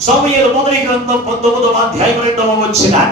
సమూయేలు మొదటి గ్రంథం 19వ అధ్యాయం 2వ వచనం.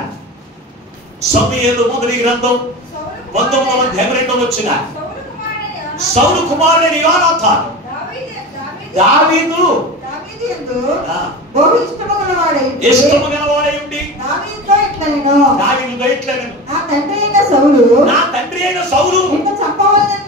సమూయేలు మొదటి గ్రంథం 19వ అధ్యాయం 2వ వచనం. సౌలు కుమారుడైన యోనాతాను దావీదు బహు ఇష్టము గలవాడై ఉండి దావీదుతో ఇట్లనెను, నా తండ్రి అయిన సౌలు నిన్ను చంపవలనని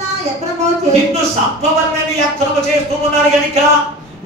యత్నము చేస్తూ ఉన్నాడు గనుక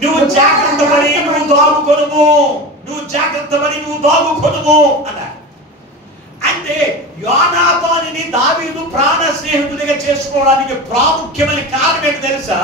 నువ్వు జాగ్రత్త పడి నువ్వు దాగుకొనుము అన్నాడు. అంటే యోనాతానుని దావీదు ప్రాణ స్నేహితుడిగా చేసుకోవడానికి ప్రాముఖ్యమైన కారణం ఏంటి తెలుసా?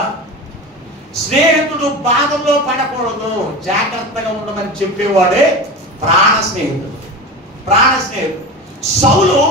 స్నేహితుడు బాధల్లో పడకూడదు, జాగ్రత్తగా ఉండమని చెప్పేవాడే ప్రాణ స్నేహితుడు. సౌలు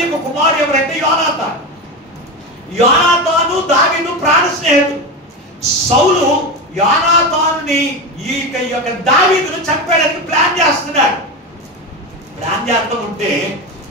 యొక్క కుమారుడు ఎవరంటే యోనాతాను దావీదు ప్రాణ స్నేహితుడు. సౌలు యోనాతానుని ఈ యొక్క దావీదును చంపేయడానికి ప్లాన్ చేస్తున్నాడు. ప్లాన్ చేస్తూ ఉంటే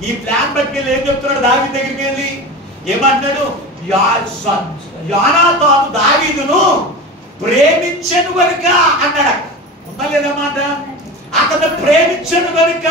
ఈ ప్లాన్ బట్టి ఏం చెప్తున్నాడు? దావీదు దగ్గరికి వెళ్ళి ఏమంటాడు? యోనాతాను దావీదును ప్రేమించను కనుక అన్నాడు. ఉందా లేదా మాట? అతను ప్రేమించను కనుక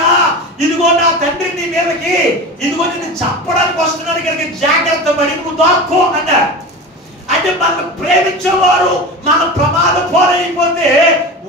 ఇదిగో నా తండ్రి నీ మీదకి ఇదిగో నేను చంపడానికి వస్తున్నాడు కనుక జాగ్రత్త పడి నువ్వు దాక్కో అన్నాడు. అంటే మనం ప్రేమించేవారు మనం ప్రమాదం పోలైపోతే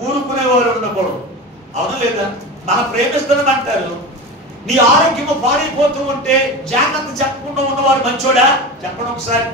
ఊరుకునేవారు ఉండకూడదు. అవునా లేదా? మనం ప్రేమిస్తున్నామంటారు, నీ ఆరోగ్యము పాడైపోతూ ఉంటే జాగ్రత్త చెప్పకుండా ఉన్నవారు మంచోడా? చెప్పడం ఒకసారి.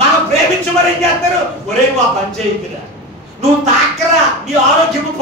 మనం ప్రేమించమని ఏం చేస్తారు? ఒరే నువ్వు ఆ పని చేయకురా, నువ్వు తాకరా, నీ ఆరోగ్యము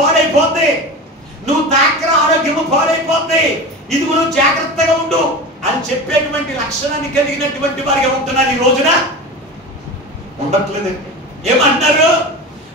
పాడైపోద్ది, ఇది నువ్వు జాగ్రత్తగా ఉండు అని చెప్పేటువంటి లక్షణాన్ని కలిగినటువంటి వారిగా ఉంటున్నారు ఈ రోజున. ఉండట్లేదండి. ఏమంటారు?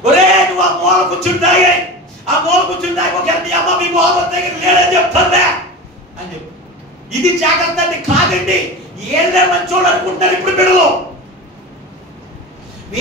ఒరే నువ్వు ఆ మూల కూర్చుంటాయి ఒక నీ అమ్మ మీ బాబు దగ్గర లేడని చెప్తుందా అని చెప్పి. ఇది జాగ్రత్త అండి. కాదండి, ఏదే మంచోడు అనుకుంటున్నారు ఇప్పుడు బిడ్డలు.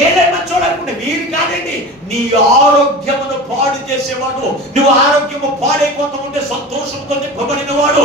ఏదే మంచోడు అనుకుంటే వీరు కాదండి. నీ ఆరోగ్యమును పాడు చేసేవాడు, నువ్వు ఆరోగ్యము పాడైపోతూ ఉంటే సంతోషంతో నింపబడిన వాడు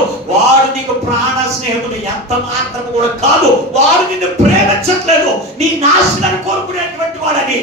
నీకు ప్రాణ స్నేహితుడు ఎంత మాత్రం కూడా కాదు. వాడు నిన్ను ప్రేమించట్లేదు, నీ నాశనాన్ని కోరుకునేటువంటి వాడని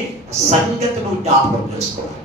సంగతి నువ్వు జ్ఞాపకం చేసుకోవాలి.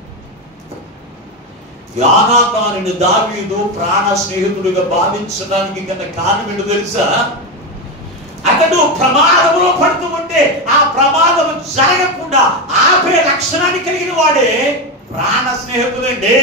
యోనాతానుని దావీదు ప్రాణ స్నేహితుడిగా భావించడానికి గల కారణం ఏంటో తెలుసా? అతడు ప్రమాదంలో పడుతూ ఉంటే ఆ ప్రమాదం జరగకుండా ఆపే లక్షణాన్ని కలిగిన వాడే ప్రాణ స్నేహితుడండి.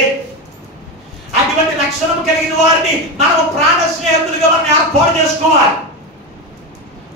అటువంటి లక్షణం కలిగిన వారిని మనం ప్రాణ స్నేహితులుగా మనం ఏర్పాటు చేసుకోవాలి.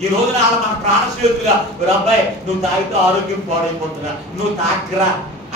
ఈ రోజున మన ప్రాణ స్నేహితులుగా ఒక అబ్బాయి నువ్వు తాగితే ఆరోగ్యం పాడైపోతున్నా, నువ్వు తాకరా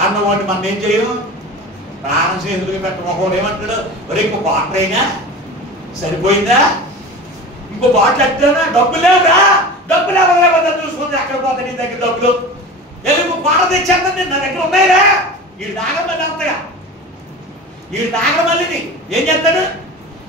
అన్నవాడిని మనం ఏం చేయము? ప్రాణ స్నేహితులుగా పెట్టడం. ఏమంటాడు? ఒరే ఇంకో బాటిల్ అయినా సరిపోయిందా, ఇంకో బాటిల్ ఎట్టానా, డబ్బు లేవురా, చూసుకుంటే ఎక్కడ పోతా నీ దగ్గర డబ్బులు, ఇంకో బాట తెచ్చేస్తాను నేను, నా దగ్గర ఉన్నాయిరా. వీడు తాగమల్లి అంతగా, వీడు తాగమల్లిని ఏం చేస్తాడు?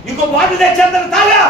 ఇంకో బాటిల్ తెచ్చేస్తాను తాగా.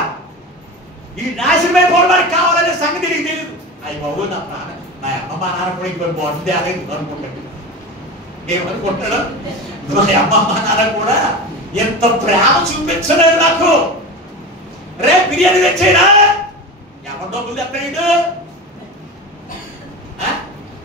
ఈ నాశనమై పోవడానికి కావాలనే సంగతి నీకు తెలియదు. అయ్యి బాబు నా ప్రాణ, మా అమ్మ మా నాన్న కూడా ఇంకో బాటిల్ తేలేదు అనుకుంటాడు. ఏమనుకుంటాడు? మా అమ్మ మా నాన్న కూడా ఎంత ప్రేమ చూపించలేదు నాకు. రే బిర్యానీ తెచ్చేనా? ఎవరి డబ్బులు తెస్తాడు?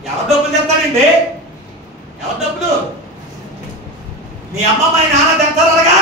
ఎవరి డబ్బులు తెస్తాడండి? ఎవరి డబ్బులు? మీ అమ్మ మా నాన్న తెస్తారగా.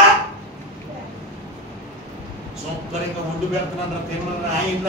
శుభ్రంగా వండి పెడుతున్నాడు తిన్న ఆయన,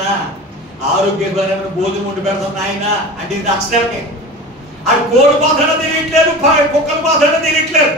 ఆరోగ్యకరమైన భోజనం వండి పెడతాను ఆయన అంటే ఇది అక్షరానికి. అది కోడి కోసడం తినట్లేదు, కుక్కల కోసడం తినట్లేదు.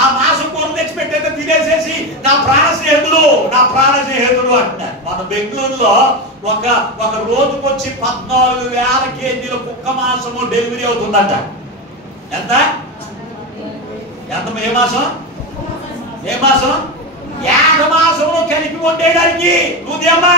ఆ మాసం కూరలు తెచ్చిపెట్టేది తినేసేసి నా ప్రాణ స్నేహితుడు అంటున్నారు. మన బెంగళూరులో ఒక రోజుకు వచ్చి 14,000 కేజీల కుక్క మాసము డెలివరీ అవుతుందంట. ఎంత? ఏ మాసం? ఏక మాసంలో కలిపి వండేయడానికి నువ్వుదేమ్మా,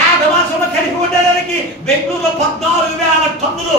ఏక మాసంలో కలిపి వండేయడానికి బెంగళూరులో 14,000 టన్నులు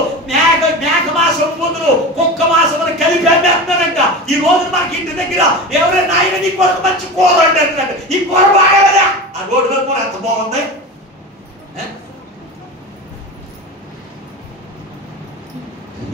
మేక మాసం ముందులు కుక్క మాసం కలిపి అమ్మేస్తున్నారంట. ఈ రోజు మనకి ఇంటి దగ్గర ఎవరైనా ఆయన నీ కొరకు మంచి కూర వండేస్తున్నాడు, ఈ కూర బాగా ఆ రోడ్డు మీద కూర ఎంత బాగుంది.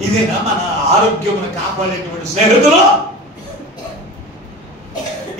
ఇదేనా మన ఆరోగ్యమును కాపాడేటువంటి స్నేహితులు?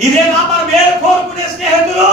ఇదేనా మనం వేరు కోరుకునే స్నేహితులు?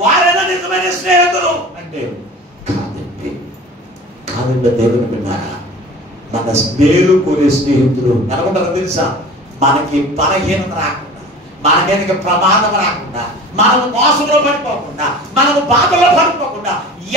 వారైనా నిజమైన స్నేహితులు అంటే కాదండి. కాలంలో దేవుని విన్నారా, మన మేలు కోరే స్నేహితులు అనుకుంటారు తెలుసా? మనకి బలహీనత రాకుండా, మన మీదకి ప్రమాదం రాకుండా, మనము మోసంలో పడిపోకుండా, మనము బాధలో పడిపోకుండా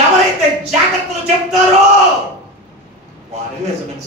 ఎవరైతే జాగ్రత్తలు చెప్తారో వారి నిజమైన,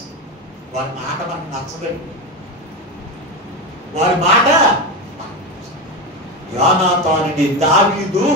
వారి మాట మనకు నచ్చదండి. వారి మాట యోనాతానుని దావీదు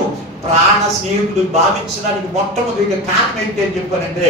ప్రాణ స్నేహితుడు భావించడానికి మొట్టమొదటి కారణం ఏంటి అని చెప్పానంటే,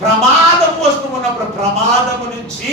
ప్రమాదం వస్తూ ఉన్నప్పుడు ప్రమాదము నుంచి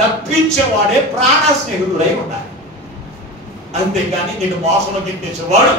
తప్పించేవాడే ప్రాణ స్నేహితుడై ఉండాలి. అంతేగాని నేను మోసంలో గెంటేసేవాడు,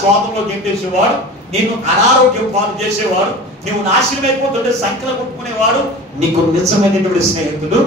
శోధంలో గెంటేసేవాడు, నేను అనారోగ్యం పాలు చేసేవాడు, నువ్వు నాశనం అయిపోతుంటే సంఖ్యలో కొట్టుకునేవాడు నీకు నిజమైనటువంటి స్నేహితుడు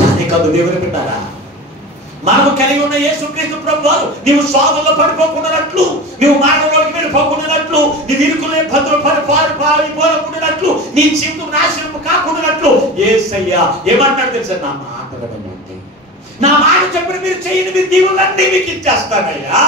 కానీ కాదు. దేవుని బిడ్డారా, మనము కలిగి ఉన్న యేసుక్రీస్తు ప్రభువారు నీవు శోధనలో పడిపోకుండానట్లు, నీవు మార్గంలోకి వెళ్ళిపోకుండానట్లు, నీ ఇరుకులే భద్ర పారిపోకుండానట్లు, నీ జీవితం నాశనం కాకుండానట్లు యేసయ్య ఏమంటాడు తెలుసా? నా మాట వినండి, నా మాట చెప్పిన మీరు చేయండి, మీ దీవులన్నీ మీకు ఇచ్చేస్తానయ్యా.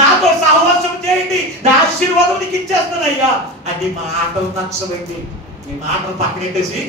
నాతో సహవాసం చేయండి, నా ఆశీర్వాదం నీకు ఇచ్చేస్తానయ్యా. అంటే మాటలు నచ్చవండి, నీ మాటలు పక్కనెట్టేసి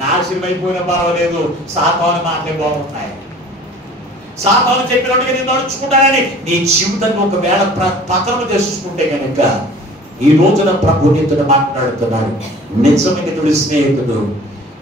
నా ఆశీర్వైపోయినా పర్వాలేదు, సాతాను మాటలే బాగున్నాయి, సాతాను చెప్పినట్టుగా నేను నడుచుకుంటానని నీ జీవితాన్ని ఒకవేళ పతనం చేసుకుంటే కనుక ఈ రోజున ప్రభు నీతో మాట్లాడుతున్నాడు. నిజమైనటువంటి స్నేహితుడు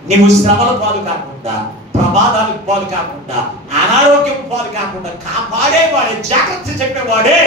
నీవు శ్రమల పాలు కాకుండా, ప్రమాదాలకు పాలు కాకుండా, అనారోగ్యం పాలు కాకుండా కాపాడేవాడే, జాగ్రత్త చెప్పేవాడే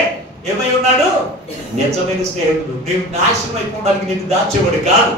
ఏమై ఉన్నాడు? నిజమైన స్నేహితుడు. నీవు నాశనం అయిపోవడానికి నిన్ను దాచేవాడు కాదు,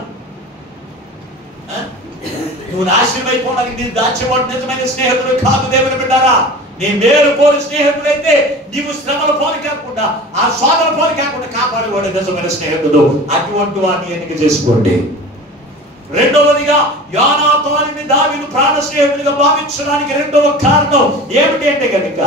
నువ్వు నాశనం అయిపోవడానికి నేను దాచేవాడు నిజమైన స్నేహితుడు కాదు. దేవుని బిడ్డారా, నీ మేలు కోరి స్నేహితుడైతే నీవు శ్రమల పాలు కాకుండా, ఆ శోధన పాలు కాకుండా కాపాడేవాడు నిజమైన స్నేహితుడు. అటువంటి వాడిని ఎన్నిక చేసుకోండి. రెండవదిగా యోనాతానుని దావీదు ప్రాణ స్నేహితుడిగా భావించడానికి రెండవ కారణం ఏమిటి అంటే కనుక,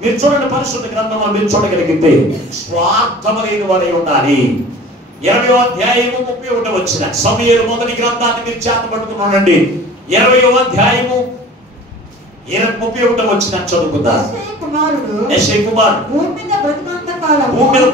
మీరు చూడండి పరిశుద్ధ గ్రంథంలో మీరు చూడగలిగితే, స్వార్థము లేని వాడై ఉండాలి. 20వ అధ్యాయము 31వ వచనం, సమూయేలు మొదటి గ్రంథాన్ని మీరు చేత పట్టుకున్నానండి. 20వ అధ్యాయము 31వ వచనం చదువుకుందా. యెషయా కుమారుడు భూమి మీద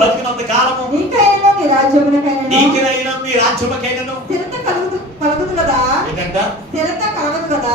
బతికినంత కాలము నీకైనా నీ రాజ్యముకైనను స్థిరత కలగదు కదా. ఏంటంట? స్థిరత కలగదు కదా.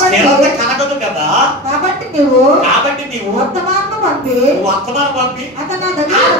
స్థిరత కలగదు కదా. కాబట్టి నీవు వర్తమానం పంపి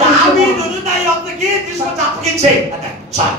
దావీదును నా యొద్దకి తీసుకొచ్చి అప్పగించేయి అంటే చాలు.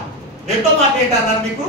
రెండో మాట ఏంటన్నారు మీకు?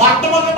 మొట్టమొదటి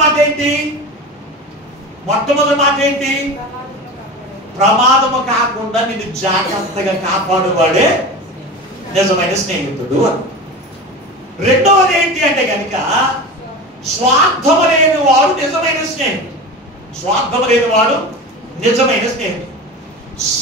మాట ఏంటి? ప్రమాదము కాకుండా నిన్ను జాగ్రత్తగా కాపాడువాడే నిజమైన స్నేహితుడు. రెండవది ఏంటి అంటే కనుక, స్వార్థము లేని వాడు నిజమైన స్నేహితుడు. స్వార్థము లేని వాడు నిజమైన స్నేహితుడు.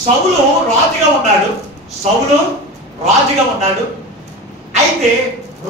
సౌలు రాజుగా ఉన్నాడు. అయితే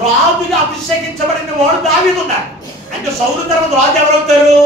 రాజుగా అభిషేకించబడిన వాడు దావీదు ఉన్నాడు. అంటే సౌలు తర్వాత రాజు ఎవరవుతారు?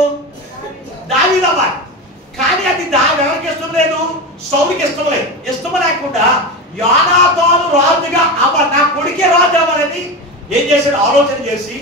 దావీదు అవ్వాలి. కానీ అది ఎవరికి ఇష్టం లేదు? సౌలుకి ఇష్టం లేదు. ఇష్టం లేకుండా యోనాతాను రాజుగా నా కొడుకే రాజు అవ్వాలని ఏం చేశాడు? ఆలోచన చేసి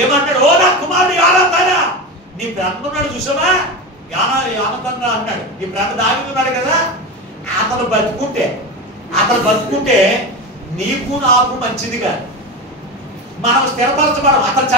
ఏమంటాడు? ఓ నా కుమారుడు యోనాతానా, నీ ఫ్రెండ్ ఉన్నాడు చూసావా, యోనాతాను అన్నాడు. నీ ఫ్రెండ్ దావీదు ఉన్నాడు కదా, అతను బతుకుంటే నీకు నాకు మంచిది కాదు, మనం స్థిరపరచబడం. అతను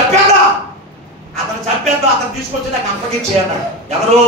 చంపేద్దాం, అతను తీసుకొచ్చి నాకు అప్పగించే అన్నాడు. ఎవరు?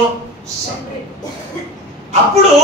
అప్పుడు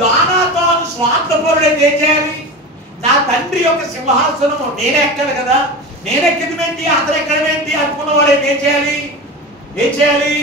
యోనాతాను స్వార్థపరుడైతే ఏం చేయాలి? నా తండ్రి యొక్క సింహాసనము నేనే ఎక్కాలి కదా, నేనెక్కడమేంటి అతను ఎక్కడమేంటి అనుకున్నవాడైతే ఏం చేయాలి?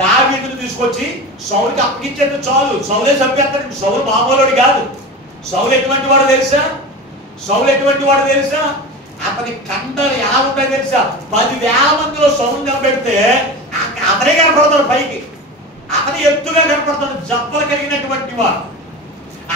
దావీదును తీసుకొచ్చి సౌలుకి అప్పగించేది చాలు. సౌలే చంపేస్తాడు. సౌలు మామూలుడు కాదు. సౌలు ఎటువంటి వాడు తెలుసా? అతని కండలు ఎలా ఉంటాయి తెలుసా? 10,000 మందిలో సౌలు నిలబెడితే అతనే కనపడతాడు పైకి. అతని ఎత్తుగా కనపడతాడు, జబ్బలు కలిగినటువంటి వాడు.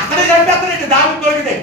అతనే చంపేస్తాడండి దావీదు దొరికితే.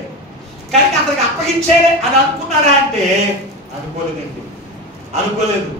కానీ అతనికి అప్పగించే అని అనుకున్నారా అంటే అనుకోలేదు.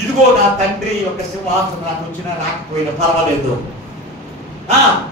ఇదిగో నా తండ్రి యొక్క సింహాసనం నాకు వచ్చినా రాకపోయినా పర్వాలేదు.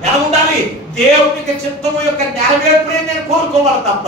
ఎలా ఉండాలి? దేవునికి చిత్తము యొక్క నెరవేర్పునే నేను కోరుకోవాలి తప్ప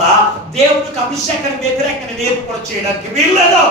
దేవునికి అభిషేకాన్ని వ్యతిరేకంగా నేను కూడా చేయడానికి వీల్లేదు.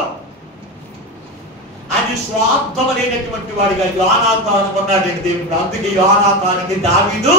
అది స్వార్థం లేనటువంటి వాడిగా యోనాతాను ఉన్నాడండి దేవుడు. అందుకే యోనాతానుని దావీదు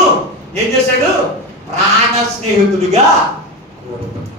ఏం చేశాడు? ప్రాణ స్నేహితుడిగా కోరుకున్నాడు.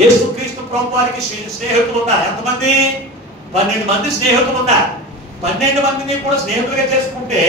యేసుక్రీస్తు ప్రభు వారికి స్నేహితులు ఉన్నారు. ఎంతమంది? 12 మంది స్నేహితులు ఉన్నారు. 12 మందిని కూడా స్నేహితులుగా చేసుకుంటే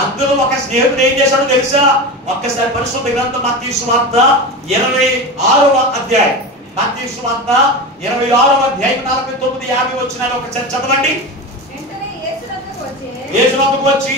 అందులో ఒక స్నేహితుడు ఏం చేశాడో తెలుసా? ఒక్కసారి పరిశుద్ధ గ్రంథం మత్తయి సువార్త 26వ అధ్యాయం, మత్తయి సువార్త 26వ అధ్యాయం 49, 50 వచనాలు ఒకసారి చదవండి. యేసు వద్దకు వచ్చి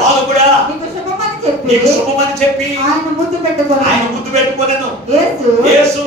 వాళ్ళు కూడా నీకు శుభమని చెప్పి ఆయన ముద్దు పెట్టుకొనెను. యేసు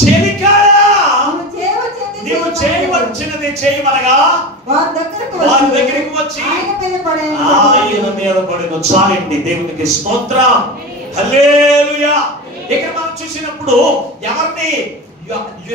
చెలికాడా నీవు చేయవలసినది చేయమనగా వారి దగ్గరికి వచ్చి ఆయన మీద పడెను. చాలండి, దేవునికి స్తోత్రం, హల్లెలూయా. ఇక్కడ మనం చూసినప్పుడు ఎవరిని?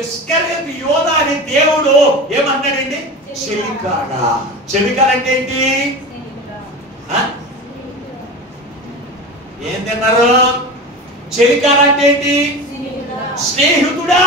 ఇస్కరియోతు యోధ అనే దేవుడు ఏమన్నాడండి? చెలికాడా. చెలికాడ అంటే ఏంటి? ఏం తిన్నారు? చెలికాడ అంటే ఏంటి? స్నేహితుడా.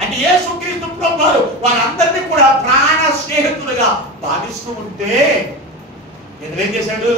అంటే యేసుక్రీస్తు ప్రభువు వారందరినీ కూడా ప్రాణ స్నేహితులుగా భావిస్తూ ఉంటే ఏం చేశాడు?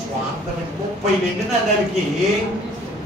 స్వార్థమైన 30 వెండి నాణాలకి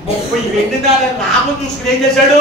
30 వెండి నాణాల నామం చూసుకుని ఏం చేశాడు?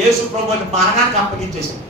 యేసు ప్రభువుని మరణానికి అప్పగించేశాడు.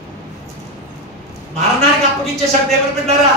మరణానికి అప్పగించేశాడు. దేవుని బిడ్డలారా,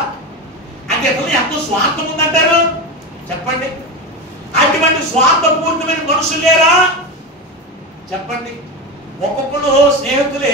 అంటే అసలు ఎంతో స్వార్థం ఉందంటారు చెప్పండి. అటువంటి స్వార్థపూర్ణమైన మనుషులు లేరా చెప్పండి. ఒక్కొక్కడు స్నేహితులే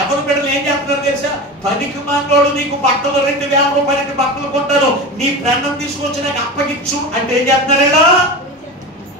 ఎవరు బిడ్డలు ఏం చేస్తున్నారు తెలుసా? 10కి మనోడు నీకు బట్టలు 2,000 రూపాయలకి బట్టలు కొంటాను, నీ ప్రాణం తీసుకొచ్చి నాకు అప్పగించు అంటే ఏం చేస్తున్నాడు?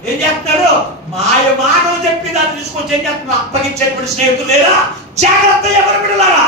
ఏం చేస్తున్నాడు? మాయ మాటలు చెప్పి దాన్ని తీసుకొచ్చి ఏం చేస్తున్నారు? అప్పగించేటువంటి స్నేహితులు లేరా? జాగ్రత్త ఎవరు బిడ్డలారా,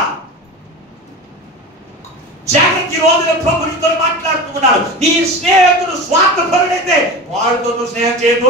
జాగ్రత్త. ఈ రోజున ప్రభు నీతో మాట్లాడుతున్నాడు. నీ స్నేహితుడు స్వార్థపరుడైతే వాడితో నువ్వు స్నేహం చేయదు.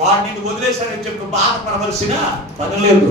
వాడు నిన్ను వదిలేశాడని చెప్పి బాధపడవలసిన పని లేదు.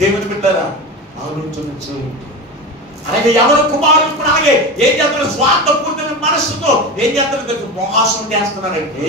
దేవుని బిడ్డలారా, ఆలోచించు. అలాగే ఎవరు కుమారుడు కూడా అలాగే ఏం చేస్తారు? స్వార్థపూర్ణ మనస్సుతో ఏం చేస్తారు? మోసం చేస్తున్నారంటే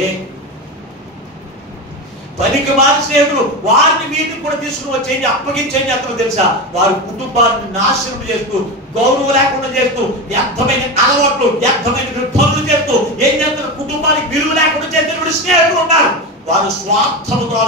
10కి మారి స్నేహితులు వారిని వీటిని కూడా తీసుకుని వచ్చి ఏం అప్పగించి ఏం చేస్తారో తెలుసా? వారి కుటుంబాన్ని నాశనం చేస్తూ, గౌరవం లేకుండా చేస్తూ, వ్యర్థమైన అలవాట్లు, వ్యర్థమైన పనులు చేస్తూ ఏం చేస్తారు? కుటుంబానికి విలువ లేకుండా చేసేటువంటి స్నేహితులు ఉన్నారు. వారు స్వార్థముతో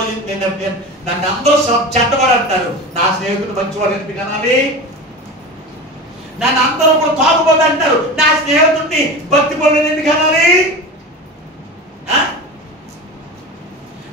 నన్ను అందరూ చెడ్డవాడు అంటారు, నా స్నేహితుడు మంచివాడు అని కనాలి. నన్ను అందరూ కూడా తాగుబోదు అంటారు, నా స్నేహితుడిని భక్తి పనులు ఎందుకు కనాలి?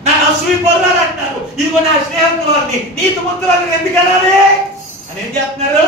నన్ను అసూయ పొందాలి అంటారు, ఇదిగో నా స్నేహితులని నీతి మంతులని ఎందుకు అనాలి అని ఏం చేస్తున్నారు?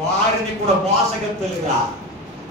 వారిని కూడా మోసగత్తులుగా,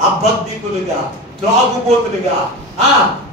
అబద్ధికులుగా, త్రాగుబోతులుగా,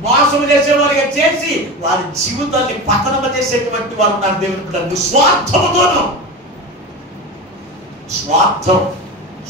మోసం చేసేవారిగా చేసి వారి జీవితాన్ని పతనం చేసేటువంటి వారు ఉన్నారు. దేవుని బిడ్డలు స్వార్థముతోను.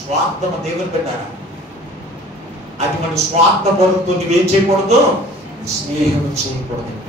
స్వార్థము దేవుని బిడ్డారా, అటువంటి స్వార్థపరుతో నువ్వేం చేయకూడదు? స్నేహం చేయకూడదండి.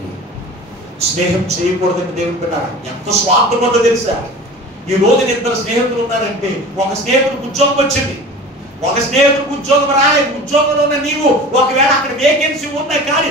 స్నేహం చేయకూడదండి దేవుని బిడ్డారా. ఎంత స్వార్థపరులో తెలుసా? ఈ రోజు ఇద్దరు స్నేహితులు ఉన్నారంటే, ఒక స్నేహితుడికి ఉద్యోగం వచ్చింది, ఒక స్నేహితుడికి ఉద్యోగం రాలేదు. ఉద్యోగంలో ఉన్న నీవు ఒకవేళ అక్కడ వేకెన్సీ ఉన్నా కానీ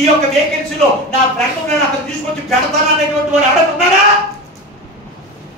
ఈ యొక్క వేకెన్సీలో నా ఫ్రెండ్ ఉన్నాడు అక్కడ తీసుకొచ్చి పెడతారా అనేటువంటి వాడు ఎవరైనా ఉన్నారా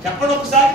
చెప్పండి ఒకసారి.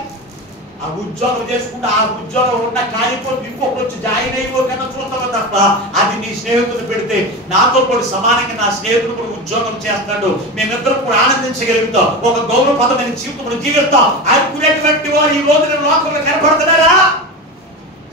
ఆ ఉద్యోగం చేసుకుంటే ఆ ఉద్యోగం ఉన్న కాలిపోయి ఇంకొకటి వచ్చి జాయిన్ అయ్యో కన్నా చూస్తావు తప్ప అది నీ స్నేహితుడు పెడితే నాతో కూడా సమానంగా నా స్నేహితుడు కూడా ఉద్యోగం చేస్తాడు, మేమిద్దరం కూడా ఆనందించగలుగుతాం, ఒక గౌరవపదమైన జీవితం జీవిస్తాం అనుకునేటువంటి వారు ఈ రోజు లోకంలో కనపడుతున్నారా?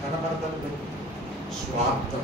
కనపడతారు. స్వార్థం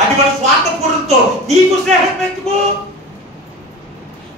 అటువంటి స్వార్థపూర్ణంతో నీకు స్నేహం ఎందుకు?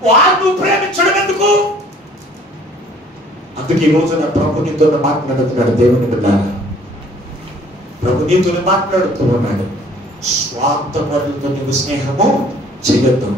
వారిని ప్రేమించడం ఎందుకు? అందుకే ఈ రోజున ప్రభు నీతో మాట్లాడుతున్నాడు. దేవుని బిడ్డలారా, ప్రభు నీతో మాట్లాడుతూ ఉన్నాడు. స్వార్థపరులతో నువ్వు స్నేహము చేయొద్దు.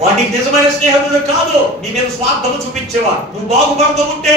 వాడికి నిజమైన స్నేహితుడు కాదు, నీ మీద స్వార్థము చూపించేవాడు. నువ్వు బాగుపడుతూ ఉంటే,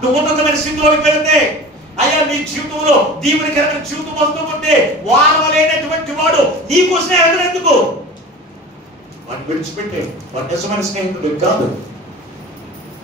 నువ్వు ఉన్నతమైన స్థితిలోకి వెళితే, అయ్యా నీ జీవితంలో దీవునికరమైన జీవితం వస్తూ ఉంటే వారవలేనటువంటి వాడు నీకు స్నేహితుడు ఎందుకు? వాడిని విడిచిపెట్టే వాడు నిజమైన స్నేహితుడు కాదు.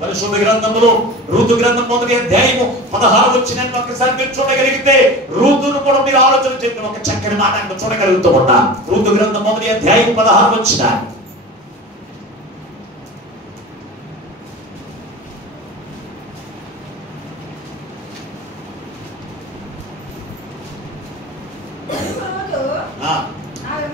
పరిశుద్ధ గ్రంథంలో రూతు గ్రంథం 1వ అధ్యాయము 16 వచ్చిన ఒకసారి మీరు చూడగలిగితే రూతును కూడా మీరు ఆలోచన చెప్పిన ఒక చక్కని మాట అక్కడ చూడగలుగుతూ ఉన్నా. రూతు గ్రంథం 1వ అధ్యాయం 16 వచ్చిన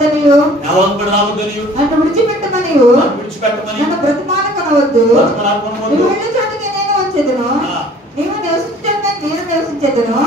రావద్దనియు నన్ను విడిచిపెట్టమనియు నన్ను బ్రతిమాలకొనవద్దు. నీవు వెళ్ళే చోటికి నేను వచ్చేదను, నీవు నివసించడమే నేను నివసించేదను.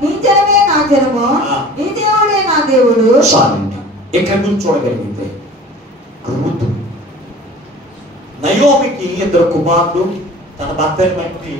నీ జనమే నా జనము, నీ దేవుడే నా దేవుడు. ఇక్కడ మీరు చూడగలిగితే నయోమికి ఇద్దరు కుమారులు, తన భర్తని బట్టి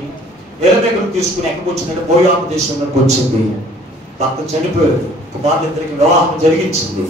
ఎలమెగలు తీసుకుని ఎక్కడికి వచ్చిందంటే మోయాబు దేశంలోకి వచ్చింది. భర్త చనిపోయారు, కుమారులిద్దరికి వివాహం జరిగించింది.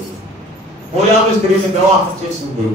మోయాబు స్త్రీని వివాహం చేసింది.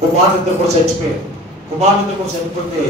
కుమారులిద్దరు కూడా చచ్చిపోయారు. కుమారులిద్దరు కూడా చనిపోతే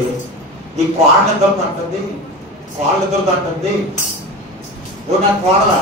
ఈ కోళ్ళిద్దరితో అంటుంది, ఓ నా కోడల,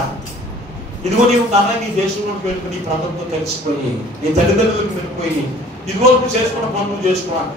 ఇదిగో నీవు కన్నా నీ దేశంలోకి వెళ్ళిపోయి నీ ప్రభుత్వం తెలిసిపోయి నీ తల్లిదండ్రులకు వెళ్ళిపోయి ఇదిగో నువ్వు చేసుకున్న పనులు చేసుకోవాలి.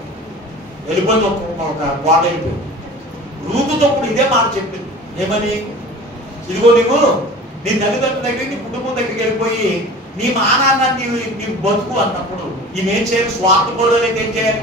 వెళ్ళిపోయి ఒక కోట వెళ్ళిపోయింది. రూతుతో కూడా ఇదే మాట చెప్పింది. ఏమని? ఇదిగో నీవు నీ తల్లిదండ్రుల దగ్గరికి నీ కుటుంబం దగ్గరికి వెళ్ళిపోయి నీ మానాన్న నీ బతుకు అన్నప్పుడు ఈమెం చేయాలి? స్వార్థపరులైతే ఏం చేయాలి?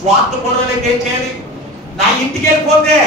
స్వార్థపరులైతే ఏం చేయాలి? నా ఇంటికి వెళ్ళిపోతే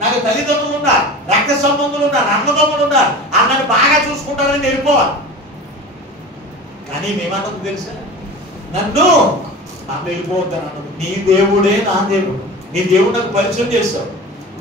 నాకు తల్లిదండ్రులు ఉన్నారు, రక్త సంబంధులు ఉన్నారు, అన్నదమ్ములు ఉన్నారు, అన్నని బాగా చూసుకుంటారని వెళ్ళిపోవాలి. కానీ మేమన్నది తెలుసా? నన్ను వెళ్ళిపోవద్దని అన్నది. నీ దేవుడే నా దేవుడు, నీ దేవుడు నాకు పరిచయం చేస్తావు,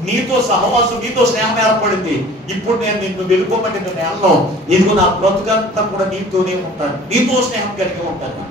నీతో సహవాసం, నీతో స్నేహం ఏర్పడింది. ఇప్పుడు నేను నిన్ను వెళ్ళిపోమంటే నేను వెళ్ళను. ఇదిగో నా బ్రతుకంతా కూడా నీతోనే ఉంటాను, నీతో స్నేహం కలిగి ఉంటాను.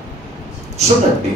చూడండి,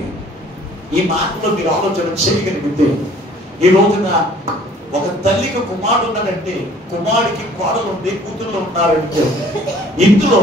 ఈ మాటలో మీరు ఆలోచన చేయగలిగితే ఈ రోజున ఒక తల్లికి కుమారుడు ఉన్నాడంటే, కుమారుడికి కోడలు ఉంది, కూతుళ్ళు ఉన్నారంటే ఇందులో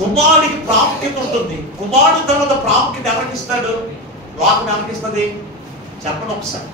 కుమారుడికి ప్రాముఖ్యత ఉంటుంది. కుమారుడు తర్వాత ప్రాముఖ్యత ఎవరికి ఇస్తాడు? లోకం ఎవరికి ఇస్తుంది? చెప్పండి ఒకసారి.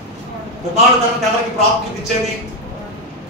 కుమారుడు తర్వాత ఎవరికి ప్రాముఖ్యత ఇచ్చేది?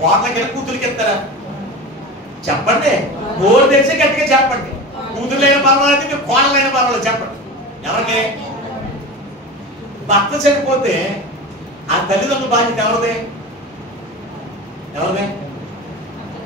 కోడలకి కూతురికి ఇస్తారా? చెప్పండి, నోరు తెలిసి గట్టిగా చెప్పండి. కూతురులైన పర్వాలేదు, మీరు కోడలైన పర్వాలేదు, చెప్పండి. ఎవరికి? భర్త చనిపోతే ఆ తల్లిదండ్రుల బాధ్యత ఎవరిదే?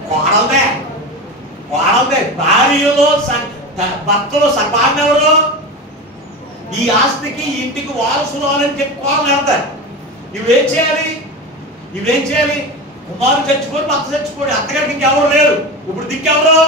కోడలదే. భార్యలో భర్తలో సర్వాన్ని ఎవరు? ఈ ఆస్తికి ఇంటికి వారసులు అని చెప్పి కోడలు వెళ్తారు. నువ్వేం చేయాలి? కుమారుడు చచ్చిపోయి భర్త చచ్చిపోయి అత్తగారికి ఇంకెవరు లేరు. ఇప్పుడు దిక్కెవరు?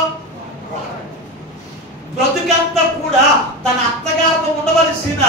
బ్రతుకంతా కూడా తన అత్తగారితో ఉండవలసిన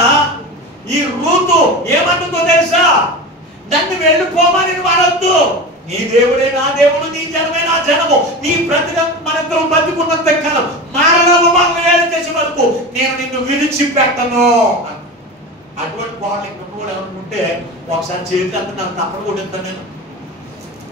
ఈ రూతు ఏమంటుందో తెలుసా? నన్ను వెళ్ళిపోమని వాడద్దు. నీ దేవుడే నా దేవుడు, నీ జనమే నా జనము. నీ బ్రతుకం మనిద్దరం బతుకున్నంత కాలం మానవ వేలు చేసే వరకు నేను నిన్ను విడిచిపెట్టను. అటువంటి వాళ్ళు ఇక్కడ కూడా ఏమనుకుంటే ఒకసారి చేతి అంత నాకు తప్పడు కూడా ఇస్తాను నేను.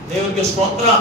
దేవుడికి స్తోత్రం,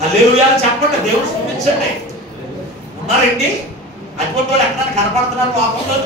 హల్లెలూయా చెప్పండి, దేవుడు స్తుతించండి. ఉన్నారండి అటువంటి వాళ్ళు ఎక్కడ కనపడుతున్నారు లోకంలో?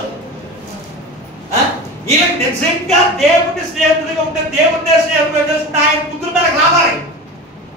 ఇలా నిజంగా దేవుడి స్నేహితుడిగా ఉంటే దేవుడినే స్నేహితుడిగా చేసుకుంటే ఆయన బుద్ధులు మనకు రావాలి.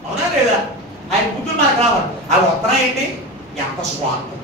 అవునా లేదా? ఆయన బుద్ధులు మనకు రావాలి. అవి వస్తున్నాయండి. ఎంత స్వార్థం!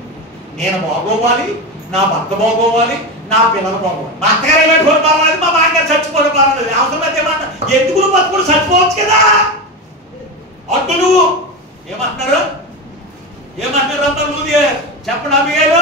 నేను బాగోవాలి, నా భర్త బాగోవాలి, నా పిల్లలు బాగోవాలి, మా అత్తగారు పెట్టుకొని బాగాలి, మా మామగారు చచ్చిపోవడం బాగాలేదు. అవసరమైతే ఎందుకు బతుకుడు చచ్చిపోవచ్చు కదా. అడ్డులు ఏమంటున్నారు అమ్మలు చెప్పండి. అభిగారు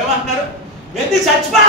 ఏమంటున్నారు? ఎందుకు చచ్చిపో?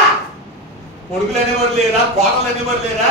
కొడుకులు అనేవారు లేరా? కోడలు అనేవారు లేరా?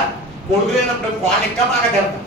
కొడుకు లేనప్పుడు కోడ ఇంకా బాగా తిడతాం.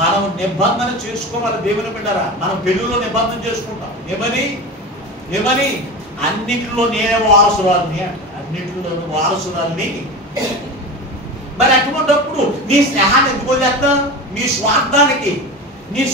మనం నిబంధన చేసుకోవాలి. దేవుని బిడ్డరా, మనం పెళ్లిలో నిబంధన చేసుకుంటాం. ఏమని అన్నింటిలో నేనే వారసురాలని, అన్నింటిలో వారసురాలని. మరి అటువంటిప్పుడు నీ స్నేహాన్ని ఎందుకు వదిలేస్తా? నీ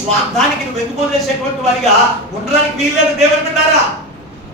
స్వార్థానికి నువ్వు ఎందుకు వదిలేసేటువంటి వారిగా ఉండడానికి వీల్లేదు. దేవుని బిడ్డారా,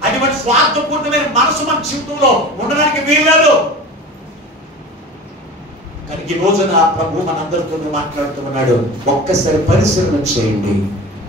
అటువంటి స్వార్థపూర్ణమైన మనసు మన జీవితంలో ఉండడానికి వీల్లేదు. కనుక ఈ రోజున ప్రభు మనందరితో మాట్లాడుతున్నాడు. ఒక్కసారి పరిశీలన చేయండి.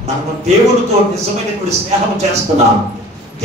మనము దేవుడితో నిజమైనటువంటి స్నేహం చేస్తున్నాం.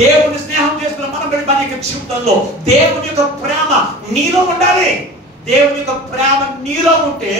దేవుని స్నేహం చేస్తున్నాం. మన యొక్క జీవితంలో దేవుని యొక్క ప్రేమ నీలో ఉండాలి. దేవుని యొక్క ప్రేమ నీలో ఉంటే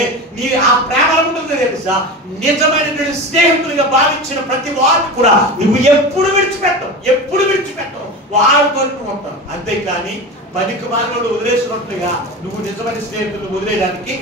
ఆ ప్రేమ ఉంటుంది తెలుసా? నిజమైనటువంటి స్నేహితులుగా భావించిన ప్రతి వారిని కూడా నువ్వు ఎప్పుడు విడిచిపెట్టవు. వారితో నువ్వు ఉంటావు. అంతేకాని పనికి మానవుడు వదిలేసినట్లుగా నువ్వు నిజమైన స్నేహితులు వదిలేయడానికి.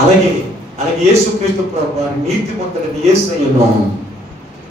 అలాగే యేసుక్రీస్తు ప్రభువు నీతిమంతుడైన యేసయ్యను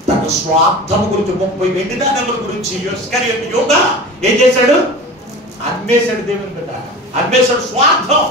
తన స్వార్థం గురించి 30 వెండి నాణేల గురించి యోధా ఏం చేశాడు? అమ్మేశాడు. దేవుని బిడ్డ అమ్మేశాడు. స్వార్థం.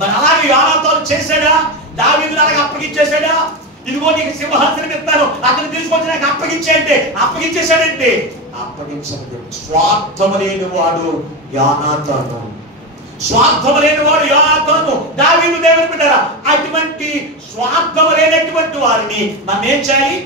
మరి అలాగే యోనాతాను చేశాడా? దావీదుని అలాగే అప్పగించేశాడా? ఇదిగో నీకు సింహాసనం ఇస్తాను, అతను తీసుకొచ్చి నాకు అప్పగించేయంటే అప్పగించేశాడంటే అప్పగించండి. స్వార్థం లేని వాడు యోనాతాను, స్వార్థం లేని వాడు యోనాతాను. దావీదు దేవుని బిడ్డరా, అటువంటి స్వార్థం లేనటువంటి వారిని మనం ఏం చేయాలి?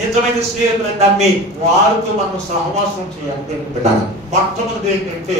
నిజమైన స్నేహితులను నమ్మి వారితో మనం సహవాసం చేయాలి. దేవుని బిడ్డరా, మొట్టమొదటి ఏంటంటే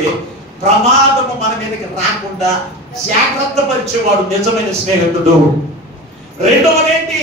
ప్రమాదము మన మీదకి రాకుండా జాగ్రత్త పరిచేవాడు నిజమైన స్నేహితుడు. రెండవది ఏంటి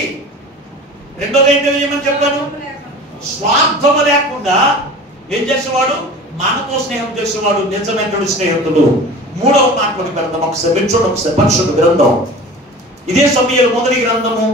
ఏమని చెప్పాను? స్వార్థము లేకుండా ఏం చేసేవాడు? మనతో స్నేహం చేసేవాడు నిజమైన స్నేహితుడు. మూడవ మాట గ్రంథం ఒకసారి పరిశుద్ధ గ్రంథం, ఇదే సమయంలో మొదటి గ్రంథము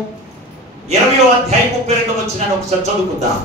20వ అధ్యాయం 32వ వచనాన్ని ఒకసారి చదువుకుందాం.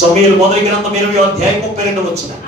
సమూయేలు మొదటి గ్రంథం 20వ అధ్యాయం 32వ వచనం.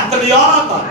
అంతటి యోనాతాను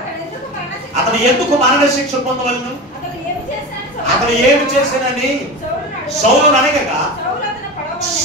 అతను ఎందుకు మరణ శిక్ష పొందవలను? అతను ఏమి చేశానని సౌలు అనగా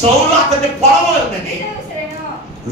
సౌలు అతన్ని పొడవలనని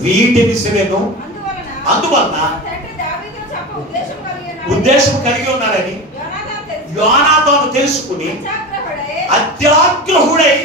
వీటిని విసిరేను. అందువలన ఉద్దేశం కలిగి ఉన్నాడని యోనాతాను తెలుసుకుని అత్యాగ్రహుడై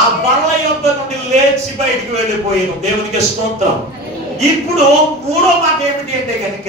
ఆ బల్ల యొద్ద నుండి లేచి బయటికి వెళ్ళిపోయాను. దేవునికి స్తోత్రం. ఇప్పుడు మూడో మాట ఏమిటి అంటే కనుక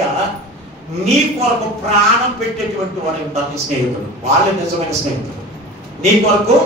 నీ కొరకు ప్రాణం పెట్టేటువంటి వాడు ఉంటారు నీ స్నేహితుడు. వాళ్ళే నిజమైన స్నేహితుడు. నీ కొరకు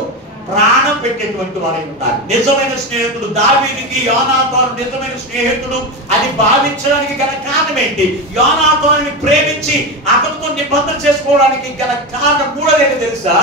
ప్రాణం పెట్టేటువంటి వాడు ఉంటారు నిజమైన స్నేహితుడు. దావీదుకి యోనాతాను నిజమైన స్నేహితుడు అని భావించడానికి గల కారణం ఏంటి? యోనాతానుని ప్రేమించి అతనితో నిబంధన చేసుకోవడానికి గల కారణం మూడోదేంటి తెలుసా?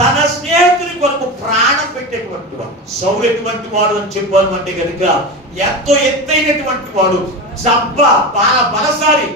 తన స్నేహితుని కొరకు ప్రాణం పెట్టేటువంటి వాడు. సౌలు ఎటువంటి వాడు అని చెప్పాను అంటే కనుక ఎంతో ఎత్తైనటువంటి వాడు, బాగా బలశాలి.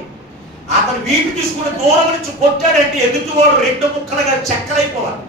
అతను వీటి తీసుకుని దూరం నుంచి కొట్టాడంటే ఎదుటివాడు రెండు ముక్కలుగా చెక్కలైపోవాలి.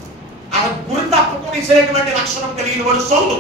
అతను గురి తప్పకుండా ఇచ్చేటువంటి లక్షణం కలిగిన వాడు సౌలు.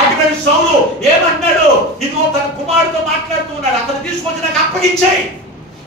అటువంటి సౌలు ఏమన్నాడు? ఇదిగో తన కుమారుడితో మాట్లాడుతూ ఉన్నాడు, అతను తీసుకొచ్చి నాకు అప్పగించాయి,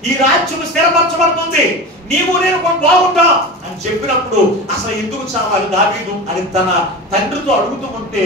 ఈ రాజ్యం స్థిరపరచబడుతుంది, నీవు నేను బాగుంటాం అని చెప్పినప్పుడు అసలు ఎందుకు చావాలి దావీదు అని తన తండ్రితో అడుగుతూ ఉంటే,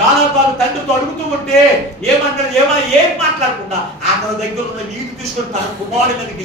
యోనాతాను తండ్రితో అడుగుతూ ఉంటే ఏమన్నాడు? ఏం మాట్లాడకుండా అతని దగ్గర ఉన్న నీటి తీసుకొని తన కుమారుడి మీదకి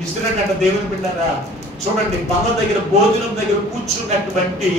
విసిరాడంట. దేవుని బిడ్డారా, చూడండి, బల్ల దగ్గర భోజనం దగ్గర కూర్చున్నటువంటి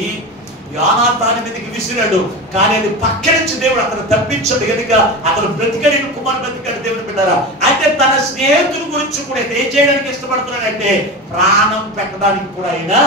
యోనాతాను మీదకి విసిరాడు. కానీ అది పక్క నుంచి దేవుడు అతను తప్పించడు కనుక అతను బ్రతికాడు, కుమారుడు బ్రతికాడు. దేవుని బిడ్డారా, అయితే తన స్నేహితుల గురించి కూడా ఏం చేయడానికి ఇష్టపడుతున్నాడంటే ప్రాణం పెట్టడానికి కూడా అయినా.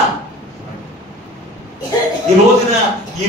ఈ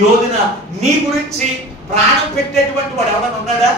రోజున నీ గురించి ప్రాణం పెట్టేటువంటి వాడు ఎవరైనా ఉన్నాడా?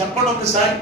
చెప్పండి ఒకసారి.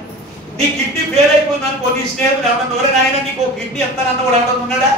నీ కిడ్నీ ఫెయిల్ అయిపోయింది అనుకో, నీ స్నేహితుడు ఎవరైనా ఎవరైనా ఆయన నీకు కిడ్నీ ఎత్తానన్న వాడు ఎవరైనా ఉన్నాడా?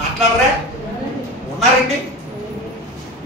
మాట్లాడరా? ఉన్నారండి?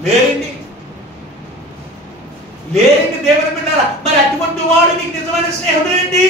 లేరండి. దేవుని బిడ్డారా, మరి అటువంటి వాడు నీకు నిజమైన స్నేహితుడు ఏంటి?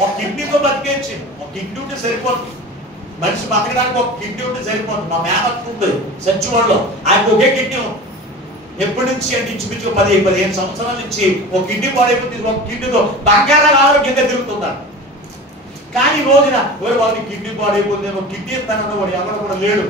ఒక కిడ్నీతో బతికేచ్చు, ఒక కిడ్నీ ఉంటే సరిపోతుంది. మనిషి బతకడానికి ఒక కిడ్నీ ఉంటే సరిపోతుంది. మా మేనత్త ఉంది సచ్చివాడలో, ఆయనకు ఒకే కిడ్నీ. ఎప్పటి నుంచి అంటే ఇంచుమించు 15 సంవత్సరాల నుంచి ఒక కిడ్నీ పాడైపోతుంది. ఒక కిడ్నీతో బంగారాలు ఆరోగ్యంగా తిరుగుతున్నాడు. కానీ రోజున వాడికి కిడ్నీ పాడైపోతుంది, ఒక కిడ్నీ ఇస్తానన్న వాడు ఎవరు కూడా లేడు.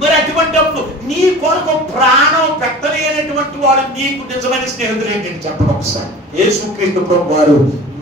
మరి అటువంటిప్పుడు నీ కొరకు ప్రాణం పెట్టలేనటువంటి వాడు నీకు నిజమైన స్నేహితులు ఏంటంటే చెప్పండి ఒకసారి. యేసుక్రీస్తు ప్రభువు వారు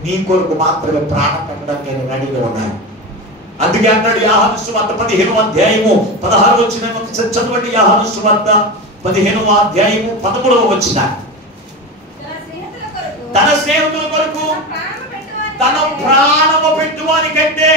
నీ కొరకు మాత్రమే ప్రాణం పెట్టడానికి నేను రెడీగా ఉన్నాను. అందుకే అన్నాడు యోహాను సువార్త 15వ అధ్యాయము 16వ వచనం చదవండి. యోహాను సువార్త 15వ అధ్యాయము 13వ వచనం. తన స్నేహితుల కొరకు తన ప్రాణము పెట్టువానికంటే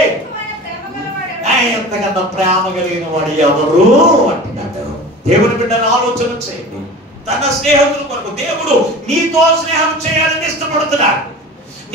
ఎంతకన్నా ప్రేమ కలిగిన వాడు ఎవరు అంటున్నాడు. దేవుని బిడ్డను ఆలోచన చేయండి. తన స్నేహితుల కొరకు దేవుడు నీతో స్నేహం చేయాలని ఇష్టపడుతున్నాడు,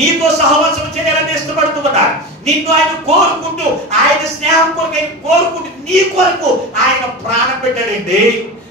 నీతో సహవాసం చేయాలని ఇష్టపడుతున్నాడు. నిన్ను ఆయన కోరుకుంటూ, ఆయన స్నేహం కొరకు కోరుకుంటూ నీ కొరకు ఆయన ప్రాణం పెట్టాడండి.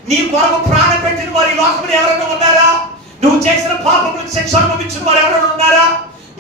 నీ కొరకు ప్రాణం పెట్టిన వారు ఈ లోకంలో ఎవరైనా ఉన్నారా? నువ్వు చేసిన పాపములకు శిక్ష అనుభవించిన వారు ఎవరైనా ఉన్నారా?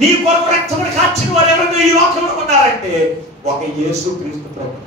నీ కొరకు రక్తమును కార్చిన వారు ఎవరైనా ఈ లోకంలో ఉన్నారంటే ఒక యేసుక్రీస్తు ప్రభువు.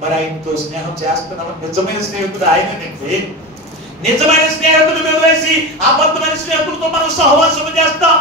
మరి ఆయనతో స్నేహం చేస్తున్నాం. నిజమైన స్నేహితుడు ఆయనంటే. నిజమైన స్నేహితుడు వదిలేసి అబద్ధమైన స్నేహితులతో మనం సహవాసం చేస్తాం,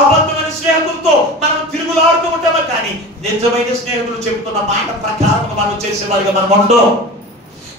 అబద్ధమైన స్నేహితులతో మనం తిరుగులాడుతూ ఉంటాము. కానీ నిజమైన స్నేహితులు చెప్తున్న మాట ప్రకారం మనం చేసేవారిగా మనం ఉండం.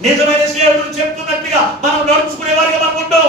నిజమైన స్నేహితులు చెప్తున్నట్టుగా మనం నడుచుకునేవారిగా మనం ఉండం.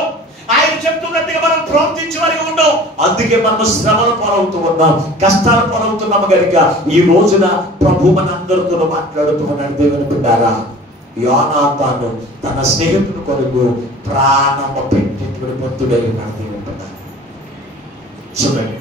ఆయన చెప్తున్నట్టుగా మనం ప్రవర్తించే వారికి ఉండవు. అందుకే మనం శ్రమల పాలవుతూ ఉన్నాం, కష్టాల పాలవుతున్నాము కనుక ఈ రోజున ప్రభు మనందరితో మాట్లాడుతూ ఉన్నాడు. దేవుని బిడ్డారా, యోనాతాను తన స్నేహితుని కొరకు ప్రాణము పెట్టేటువంటి భక్తుడై ఉన్నాడు. దేవుని బిడ్డారా, చూడండి,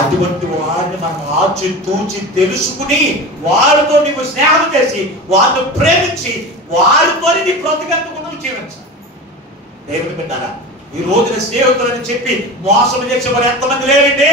అటువంటి వారిని మనం ఆచి తూచి తెలుసుకుని వారితో నీవు స్నేహం చేసి వారిని ప్రేమించి వారితో నీ బ్రతికందుకు జీవించాలి. దేవుని బిడ్డారా, ఈ రోజున స్నేహితులని చెప్పి మోసం చేసే వారు ఎంతమంది లేరండి?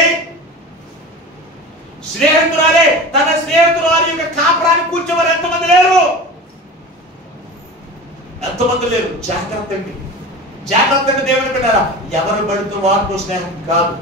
స్నేహితురాలే తన స్నేహితురాలి యొక్క కాపురాన్ని కూర్చోవారు ఎంతమంది లేరు? ఎంతమంది లేరు? జాగ్రత్త అండి, జాగ్రత్త అండి. దేవుని బిడ్డారా, ఎవరు పడితే వారితో స్నేహం కాదు.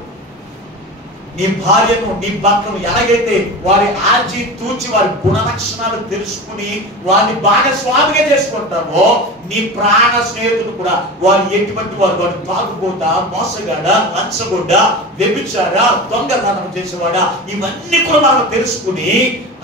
నీ భార్యను, నీ భర్తను ఎలాగైతే వారి ఆచి తూచి వారి గుణలక్షణాలు తెలుసుకుని వారిని భాగస్వామిగా చేసుకుంటామో, నీ ప్రాణ స్నేహితుడు కూడా వారు ఎటువంటి వారు, వాడు తాగుబోతా, మోసగాడ, లంచగొడ్డ, వ్యభిచార, దొంగతనం చేసేవాడా, ఇవన్నీ కూడా మనం తెలుసుకుని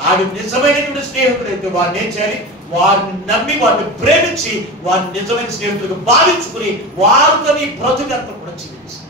ఆడు నిజమైనటువంటి స్నేహితుడు అయితే వారిని ఏం చేయాలి? వారిని నమ్మి వారిని ప్రేమించి వారిని నిజమైన స్నేహితుడిగా భావించుకుని వారితో నీ బ్రతుకంతా కూడా జీవించాలి.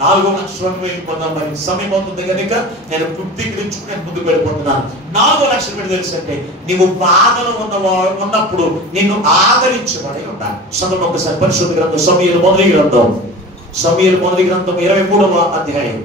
4వ లక్షణం వెళ్ళిపోతాం. మరి సమయం అవుతుంది కనుక నేను పూర్తీకరించుకుని ముందుకు వెళ్ళిపోతున్నాను. 4వ లక్షణం ఏంటి తెలుసు అంటే, నీవు బాధలు ఉన్నప్పుడు నిన్ను ఆదరించబడి ఉండాలి. చదువు ఒకసారి పరిశుద్ధ గ్రంథం సమూయేలు మొదటి గ్రంథం, సమూయేలు మొదటి గ్రంథం 23వ అధ్యాయం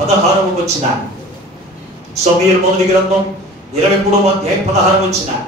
16వ వచనం. సమూయేలు మొదటి గ్రంథం 23వ అధ్యాయం 16వ వచనం.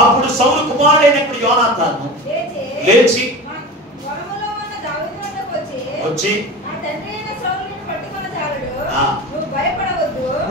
అప్పుడు సౌలు కుమారుడైనప్పుడు యోనాతాను లేచి వచ్చి,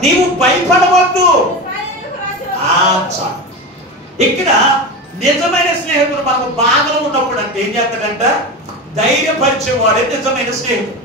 నీవు భయపడవద్దు. ఇక్కడ నిజమైన స్నేహితుడు మనకు బాధలో ఉన్నప్పుడు అంటే ఏం చేస్తాడంట? ధైర్యపరిచేవాడే నిజమైన స్నేహితుడు.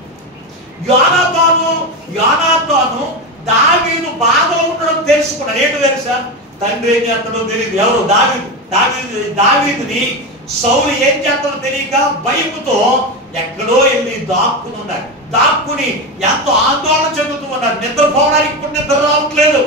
యోనాతాను దావీదు బాధలో ఉండడం తెలుసుకున్నాడు. ఏంటో తెలుసా? తండ్రి ఏం చేస్తాడో తెలియదు. ఎవరు? దావీదుని సౌలు ఏం చేస్తాడో తెలియక భయముతో ఎక్కడో వెళ్ళి దాక్కుని ఉన్నాడు. దాక్కుని ఎంతో ఆందోళన చెందుతూ ఉన్నాడు. నిద్రపోవడానికి కూడా నిద్ర రావట్లేదు.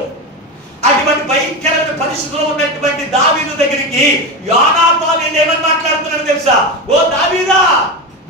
అటువంటి భయంకరమైన పరిస్థితిలో ఉన్నటువంటి దావీదు దగ్గరికి యోనాతాను ఏమని మాట్లాడుతున్నాడు తెలుసా? ఓ దావీదా,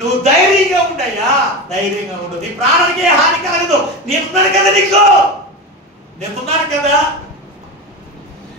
నువ్వు ధైర్యంగా ఉండయ్యా, ధైర్యంగా ఉండు, నీ ప్రాణానికి హాని కలగదు, నేనున్నాను కదా,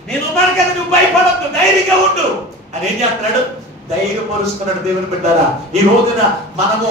నేనున్నాను కదా, నువ్వు భయపడద్దు, ధైర్యంగా ఉండు అని ఏం చేస్తున్నాడు? ధైర్యపరుస్తున్నాడు. దేవుని బిడ్డారా, ఈ రోజున మనము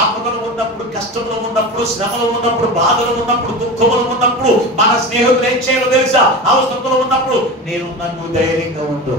ఆపదలో ఉన్నప్పుడు, కష్టంలో ఉన్నప్పుడు, శ్రమలో ఉన్నప్పుడు, బాధలో ఉన్నప్పుడు, దుఃఖంలో ఉన్నప్పుడు మన స్నేహితులు ఏం చేయాలో తెలుసా? అవసరంలో ఉన్నప్పుడు నేనున్నాను, నువ్వు ధైర్యంగా ఉండు,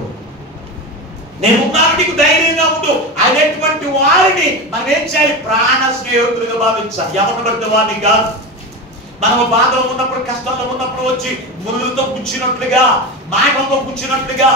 నేనున్నాను, నీకు ధైర్యంగా ఉండు అనేటువంటి వారిని మనం ఏం చేయాలి? ప్రాణ స్నేహితులుగా భావించాలి. ఎవరిని పడితే వారిని కాదు. మనము బాధలో ఉన్నప్పుడు, కష్టంలో ఉన్నప్పుడు వచ్చి ముళ్ళుతో గుచ్చినట్లుగా, మాటలతో గుచ్చినట్లుగా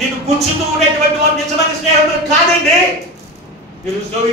నిన్ను గుచ్చుతూ ఉండేటువంటి వారు నిజమైన స్నేహితులు కాదండి. ఈ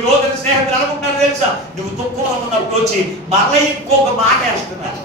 రోజు స్నేహితులు అనుకుంటున్నారు తెలుసా? నువ్వు దుఃఖంలో ఉన్నప్పుడు వచ్చి మళ్ళీ ఇంకొక మాట వేస్తున్నారు.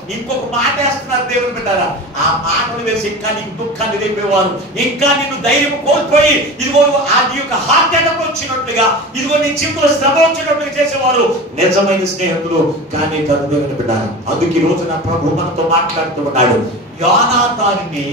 దేవుని బిడ్డారా, ఆ మాటలు వేసి ఇంకా నీకు దుఃఖాన్ని రేపేవారు, ఇంకా నిన్ను ధైర్యం కోల్పోయి ఇదిగో అది యొక్క హార్ట్ అటాక్ వచ్చినట్లుగా, ఇదిగో నీ జీవితంలో శ్రమ వచ్చినట్లుగా చేసేవారు నిజమైన స్నేహితులు కానీ కాదు. దేవుని బిడ్డారా, అందుకు ఈ రోజు నా ప్రభు మనతో మాట్లాడుతూ ఉన్నాడు. యోనాతానుని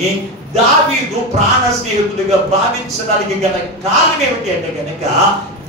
దావీదు ప్రాణ స్నేహితుడిగా భావించడానికి గల కారణం ఏమిటి అంటే కనుక,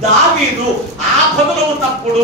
దావీదు ఆపదలో ఉన్నప్పుడు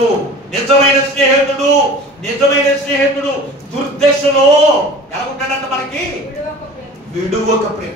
నిజమైన స్నేహితుడు దుర్దశలో ఎలా ఉంటాడంట? మనకి విడువక ప్రేమ.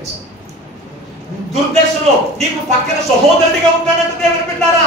దుర్దశలో నీకు పక్కన సహోదరుడిగా ఉంటాడంట. దేవుని బిడ్డారా,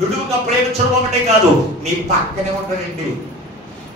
విడువక ప్రేమించడం ఒకటే కాదు, నీ పక్కనే ఉంటాడండి.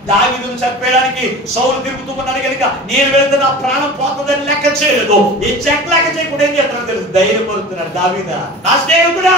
దావీదును చంపేయడానికి సౌలు తిరుగుతూ ఉన్నాడు కనుక నేను వెళ్తే నా ప్రాణం పోతుందని లెక్క చేయలేదు. ఈ చెక్ లెక్క చేయకుండా ఏం చేస్తున్నాడు తెలుసు? ధైర్యపడుతున్నాడు. దావీదా, నా స్నేహితుడా,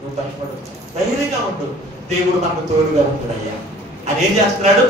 నువ్వు భయపడదు, ధైర్యంగా ఉండు, దేవుడు మనకు తోడుగా ఉంటాడయ్యా అని ఏం చేస్తున్నాడు?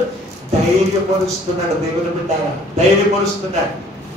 ధైర్యపరుస్తున్నాడు. దేవుని బిడ్డారా, ధైర్యపరుస్తున్నాడు.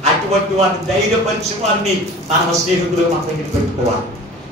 అటువంటి వారిని ధైర్యపరిచి వారిని మన స్నేహితులు మన దగ్గర పెట్టుకోవాలి.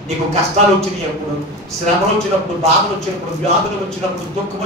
నీకు కష్టాలు వచ్చినప్పుడు, శ్రమలు వచ్చినప్పుడు, బాధలు వచ్చినప్పుడు, వ్యాధులు వచ్చినప్పుడు, దుఃఖం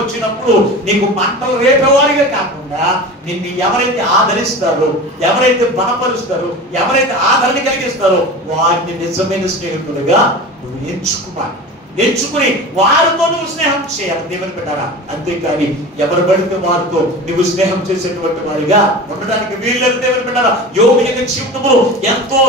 వచ్చినప్పుడు నీకు మంటలు రేపేవారిగా కాకుండా నిన్ను ఎవరైతే ఆదరిస్తారో, ఎవరైతే బలపరుస్తారో, ఎవరైతే ఆదరణ కలిగిస్తారో వారిని నిజమైన స్నేహితులుగా నువ్వు ఎంచుకోవాలి. ఎంచుకుని వారితో నువ్వు స్నేహం చేయాలి దేవుని బిడ్డారా. అంతేకాని ఎవరు పడితే వారితో నువ్వు స్నేహం చేసేటువంటి వారిగా ఉండడానికి వీళ్ళని దేవుని బిడ్డారా. యోబు యొక్క జీవితంలో ఎంతో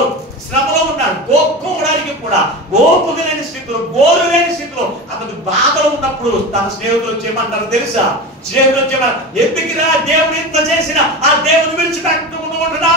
శ్రమలో ఉన్నాడు. గోక్కోవడానికి కూడా ఓపిక లేని స్థితిలో, గోరు లేని స్థితిలో, అతను బాధలో ఉన్నప్పుడు తన స్నేహితులు వచ్చేయమంటారు తెలుసా? స్నేహితులు వచ్చేయమన్నారు, ఎందుకురా దేవుడు ఇంత చేసిన ఆ దేవుని విడిచిపెట్టుకుంటూ ఉంటున్నా,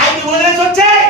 ఆయన వదిలేసి వచ్చాయి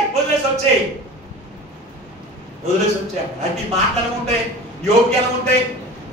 అన్ని మాటలు ఉంటాయి, యోగ్యాలు ఉంటాయి,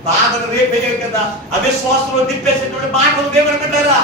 బాధలు రేపే కదా అవిశ్వాసంలో తిప్పేసేటువంటి మాటలు దేవుని పెట్టారా.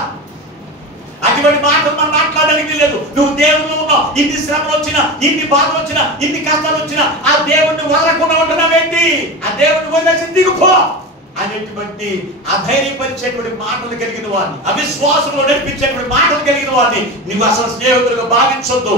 అటువంటి మాటలు మనం మాట్లాడడానికి లేదు. నువ్వు దేవుడు ఉన్నావు, ఇన్ని శ్రమలు వచ్చినా, ఇన్ని బాధలు వచ్చినా, ఇన్ని కష్టాలు వచ్చినా ఆ దేవుడిని వదలకుండా ఉంటున్నావేంటి? ఆ దేవుడిని వదిలేసి దిగుపో అనేటువంటి అధైర్యపరిచేటువంటి మాటలు కలిగిన వాడిని, అవిశ్వాసంలో నడిపించేటువంటి మాటలు కలిగిన వాడిని నువ్వు అసలు స్నేహితులుగా భావించొద్దు.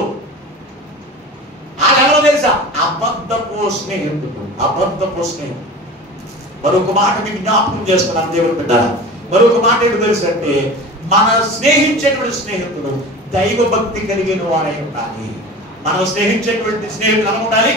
ఎవరో తెలుసా? అబద్ధపు స్నేహితుడు. మరొక మాట మీకు జ్ఞాపకం చేస్తున్నాను దేవుని బిడ్డారా. మరొక మాట ఏంటో తెలుసు అంటే, మన స్నేహించేటువంటి స్నేహితుడు దైవ భక్తి కలిగిన వారై ఉండాలి. మనం స్నేహించేటువంటి స్నేహితులు ఎలా ఉండాలి?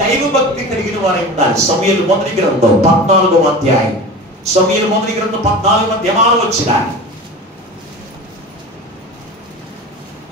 దైవ భక్తి కలిగిన వారై ఉండాలి. సమూయేలు మొదటి గ్రంథం 14వ అధ్యాయం, సమూయేలు మొదటి గ్రంథం 14వ అధ్యాయం వచ్చినాయి.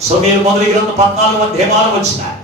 సమూయేలు మొదటి గ్రంథం 14వ అధ్యాయం వచ్చినాయి.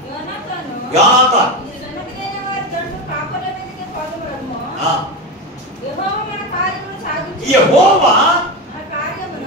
యెహోవా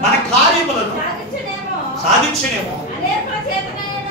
మన కార్యములను సాధించనేమో, అనేకుల చేతనైన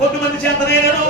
కొద్దిమంది చేతనైనను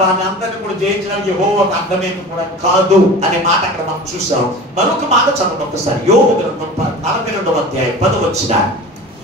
వాళ్ళందరినీ కూడా జయించడానికి యెహోవాకు అడ్డమేమి కూడా కాదు అనే మాట అక్కడ మనం చూసాం. మరొక మాట చదవండి ఒకసారి. యోబు గ్రంథం 42వ అధ్యాయం 10వ వచనం.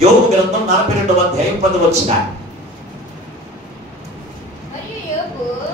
యోబు గ్రంథం 42వ అధ్యాయం 10వ వచనం.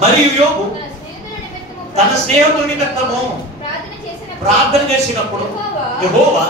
మరియు యోబు తన స్నేహితుడి నిమిత్తము ప్రార్థన చేసినప్పుడు యెహోవా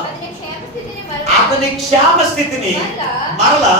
అతని క్షేమ స్థితిని మరలా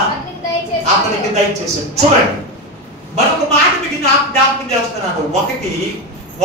అతనికి దయచేసాడు. చూడండి, మరొక మాట మీకు జ్ఞాపకం చేస్తున్నాను.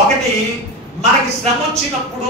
ఒకటి మనకి శ్రమ వచ్చినప్పుడు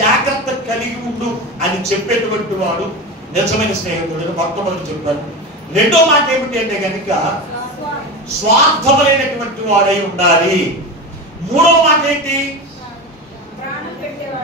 జాగ్రత్త కలిగి ఉండు అని చెప్పేటువంటి వాడు నిజమైన స్నేహితుడు. మొట్టమొదటి చెప్పాను. రెండో మాట ఏమిటి అంటే కనుక స్వార్థమైనటువంటి వాడై ఉండాలి. మూడో మాట ఏంటి?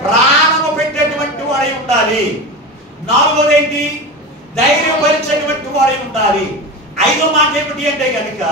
ప్రాణము పెట్టేటువంటి వాడై ఉండాలి. నాలుగోది ఏంటి? ధైర్యపరిచేటువంటి వాడై ఉండాలి. ఐదో మాట ఏమిటి అంటే కనుక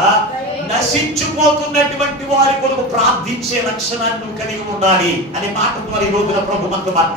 నశించిపోతున్నటువంటి వారి కొరకు ప్రార్థించే లక్షణాన్ని నువ్వు కలిగి ఉండాలి అనే మాట ద్వారా ఈ రోజున ప్రభు మనతో మాట.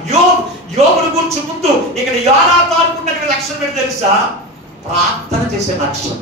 యోబుని గురించి ముందు ఇక్కడ యోనాతానుకు ఉన్నటువంటి లక్షణం ఏంటి తెలుసా? ప్రార్థన చేసే లక్షణం.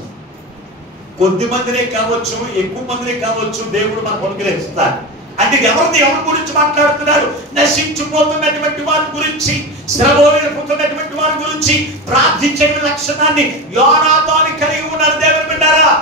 కొద్ది మందినే కావచ్చు, ఎక్కువ మందినే కావచ్చు, దేవుడు మనకు అనుగ్రహిస్తాడు. అంటే ఎవరి గురించి మాట్లాడుతున్నారు? నశించిపోతున్నటువంటి వారి గురించి, శ్రమపోతున్నటువంటి వారి గురించి ప్రార్థించే లక్షణాన్ని యోనాతాను కలిగి ఉన్నారు దేవుని బిడ్డారా.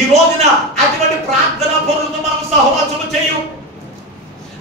ఈ రోజున అటువంటి ప్రార్థన పరులతో మనం సహవాసము చేయు.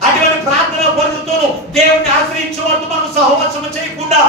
అటువంటి ప్రార్థన పరులతోనూ దేవుని ఆశ్రయించే వారితో మనం సహవాసము చేయకుండా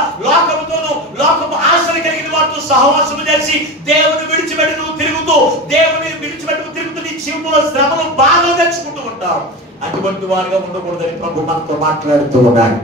లోకము ఆశ్రయ కలిగిన వారితో సహవాసము చేసి దేవుని విడిచిపెట్టి నువ్వు తిరుగుతూ నీ జీవితంలో శ్రమలు బాగా తెచ్చుకుంటూ ఉంటావు. అటువంటి వారిగా ఉండకూడదని ప్రభు మనతో మాట్లాడుతూ ఉన్నాడు.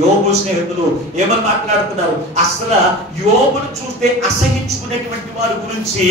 యోబు స్నేహితులు ఏమని మాట్లాడుతున్నారు? అసలు యోబును చూస్తే అసహించుకునేటువంటి వారి గురించి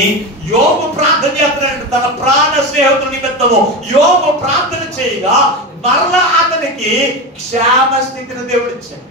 యోబు ప్రార్థన చేస్తున్నాడు. తన ప్రాణ స్నేహితుల నిమిత్తము యోబు ప్రార్థన చేయగా మరలా అతనికి క్షేమ స్థితిని దేవుడిచ్చాడు.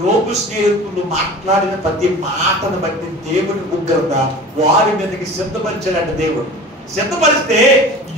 యోబు స్నేహితులు మాట్లాడిన ప్రతి మాటను బట్టి దేవుని ఉగ్రత వారి మీదకి సిద్ధపరిచాడంట. దేవుడు సిద్ధపరిస్తే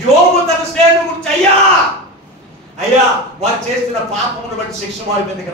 యోబు తన స్నేహితుల గురించి అయ్యా వారు చేసిన పాపమును బట్టి శిక్ష వారి మీదకి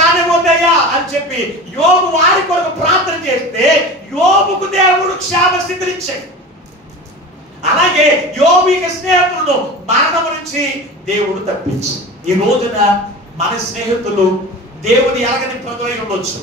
రానివ్వద్దయ్యా అని చెప్పి యోబు వారి కొరకు ప్రార్థన చేస్తే యోబుకు దేవుడు క్షేమ స్థితిని ఇచ్చాడు. అలాగే యోబు యొక్క స్నేహితులను మరణం నుంచి దేవుడు తప్పించి ఈ రోజున మన స్నేహితులు దేవుని ఎరగని ప్రజలై ఉండొచ్చు.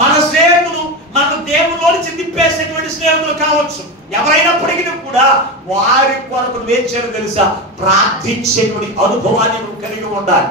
మన స్నేహితులు మన దేవుడిలోంచి తిప్పేసేటువంటి స్నేహితులు కావచ్చు. ఎవరైనప్పటికీ కూడా వారి కొరకు నువ్వేం చేయాలో తెలుసా? ప్రార్థించేటువంటి అనుభవాన్ని నువ్వు కలిగి ఉండాలి.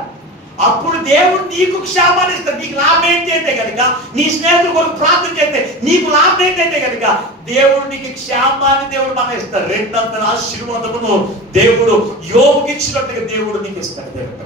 అప్పుడు దేవుడు నీకు క్షేమాన్ని ఇస్తాడు. నీకు లాభం ఏంటి అంటే కనుక నీ స్నేహితుల కొరకు ప్రార్థన చేస్తే నీకు లాభం ఏంటంటే కనుక దేవుడు నీకు క్షేమాన్ని దేవుడు మనకి ఇస్తాడు. రెండంతల ఆశీర్వాదమును దేవుడు యోబుకి ఇచ్చినట్టుగా దేవుడు నీకు ఇస్తాడు. దేవుడు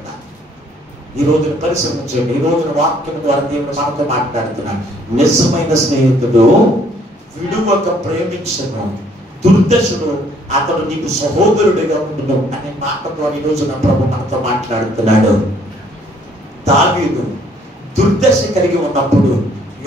ఈ రోజున పరిశ్రమ చేయండి. ఈ రోజున వాక్యం ద్వారా దేవుడు మనతో మాట్లాడుతున్నాడు. నిజమైన స్నేహితుడు విడువక ప్రేమించను, దుర్దశలో అతడు నీకు సహోదరుడిగా ఉండును అనే మాటతో ఈ రోజున ప్రభు మనతో మాట్లాడుతున్నాడు. దావీదు దుర్దశ కలిగి ఉన్నప్పుడు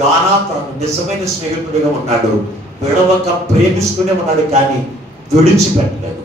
యోనాతాను నిజమైన స్నేహితుడిగా ఉన్నాడు. విడవక ప్రేమిస్తూనే ఉన్నాడు, కానీ విడిచిపెట్టలేదు.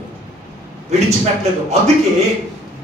అందుకే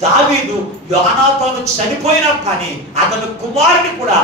దావీదు యోనాతాను చనిపోయినా కానీ అతని కుమారుని కూడా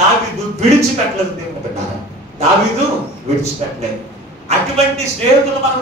దావీదు విడిచిపెట్టలేదు. దేవుని బిడ్డలారా, దావీదు విడిచిపెట్టలేదు. అటువంటి స్నేహితులు మనం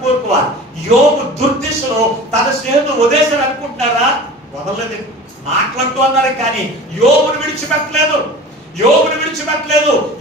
కోరుకోవాలి. యోబు దుర్దిశలో తన స్నేహితులు వదిలేశారు అనుకుంటున్నారా? వదలలేదు. మాట్లాడుతూ అన్నారు, కానీ యోబును విడిచిపెట్టలేదు.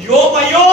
యోబు అయ్యో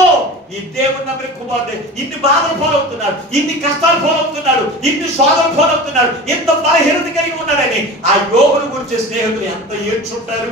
ఈ దేవుని నమ్మిన కుమారుడు ఇన్ని బాధలు పోలవుతున్నాడు, ఇన్ని కష్టాలు పోలవుతున్నాడు, ఇన్ని శోధనలు పోలవుతున్నాడు, ఎంత బలహీనత కలిగి ఉన్నాడని ఆ యోబుని గురించి స్నేహితులు ఎంత ఏడ్చుంటారు.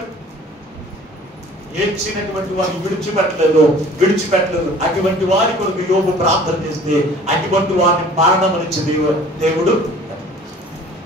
ఏడ్చినటువంటి వారిని విడిచిపెట్టలేదు. అటువంటి వారి కొరకు యోబు ప్రార్థన చేస్తే అటువంటి వారిని మరణం నుంచి దేవుడు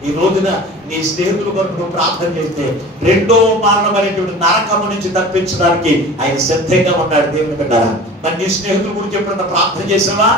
ఈ రోజున నీ స్నేహితుల కొరకు నువ్వు ప్రార్థన చేస్తే రెండో మరణం అనేటువంటి నరకము నుంచి తప్పించడానికి ఆయన సిద్ధంగా ఉన్నాడు. దేవుని బిడ్డలారా, మరి నీ స్నేహితుల గురించి ఎప్పుడన్నా ప్రార్థన చేసావా?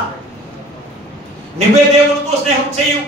నువ్వే దేవునితో స్నేహం చేయు,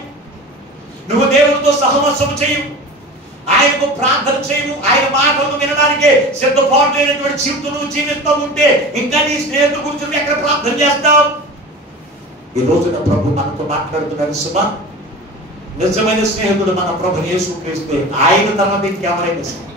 నువ్వు దేవునితో సహవాసం చేయు, ఆయనకు ప్రార్థన చేయము, ఆయన మాటలను వినడానికి సిద్ధపాటు అయినటువంటి జీవితం జీవిస్తూ ఉంటే ఇంకా నీ స్నేహితుల గురించి నువ్వు ఎక్కడ ప్రార్థన చేస్తావు? ఈ రోజున ప్రభు మనతో మాట్లాడుతున్నాడు. సుమా, నిజమైన స్నేహితుడు మన ప్రభు యేసుక్రీస్తే. ఆయన తర్వాత ఇంకెవరైనా సరే,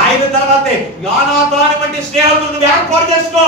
ఆయన తర్వాతే యోనాతాను వంటి స్నేహితులు నువ్వు ఏర్పాటు చేసుకో.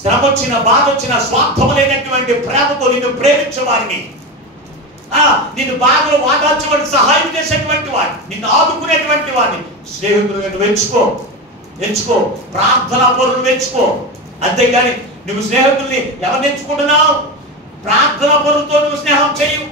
శ్రమ వచ్చిన, బాధ వచ్చిన, స్వార్థం లేనటువంటి ప్రేమతో నిన్ను ప్రేమించే వారిని, నిన్ను బాధలో వాదార్చేవాడిని, సహాయం చేసేటువంటి వాడిని, నిన్ను ఆదుకునేటువంటి వాడిని స్నేహితులుగా నువ్వు ఎంచుకో. ప్రార్థనా పరులను ఎంచుకో. అంతేగాని నువ్వు స్నేహితుల్ని ఎవరిని ఎంచుకుంటున్నావు? ప్రార్థనా పరులతో నువ్వు స్నేహం చేయు,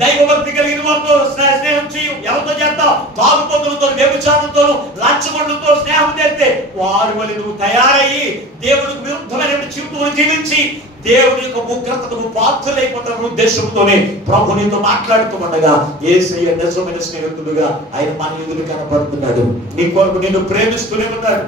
దైవభక్తి కలిగిన వారితో స్నేహం చేయు. ఎవరితో చేస్తావు? తాగుబోతులతో, వ్యభిచారులతో, లంచగొండలతో స్నేహం చేస్తే వారి వల్ల నువ్వు తయారయ్యి దేవుడికి విరుద్ధమైన జీవితం జీవించి దేవుని యొక్క ఉగ్రతకు పాత్రలైపోతున్న ఉద్దేశంతోనే ప్రభు నీతో మాట్లాడుతూ ఉండగా యేసయ్య నిజమైన స్నేహితుడుగా ఆయన మన ఎదురు కనపడుతున్నాడు. నీ కొరకు నిన్ను ప్రేమిస్తూనే ఉన్నాడు.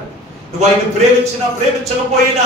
నువ్వు ఆయన ప్రేమించినా ప్రేమించకపోయినా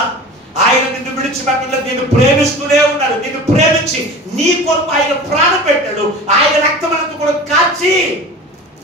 ఆయన నిన్ను విడిచిపెట్టలేదు. నిన్ను ప్రేమిస్తూనే ఉన్నాడు. నిన్ను ప్రేమించి నీ కొరకు ఆయన ప్రాణం పెట్టాడు. ఆయన రక్తమంతా కూడా కాచి,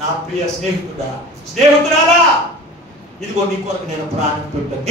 నా ప్రియ స్నేహితుడాలా, ఇదిగో నీ కొరకు నేను ప్రాణం పెట్టాను.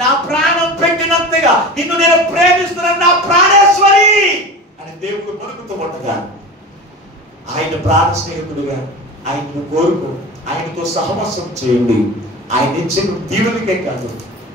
నా ప్రాణం పెట్టినంతగా నిన్ను నేను ప్రేమిస్తున్నాను, నా ప్రాణేశ్వరి అని దేవుడు పలుకుతూ ఉండగా ఆయన ప్రాణ స్నేహితుడుగా ఆయనను కోరుకో. ఆయనతో సహవాసం చేయండి. ఆయన ఇచ్చేప్పుడు దీవునికే కాదు,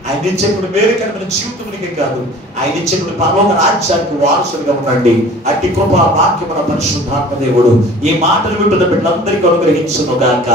ఆయన ఇచ్చేప్పుడు మేలుకరమైన జీవితమునికే కాదు, ఆయన ఇచ్చేప్పుడు పరలోక రాజ్యానికి వారసులుగా ఉండండి. అట్టి కృపా వాక్యమున పరిశుద్ధాత్మ దేవుడు ఈ మాటలు వింటున్న బిడ్డలందరికీ అనుగ్రహించును గాక.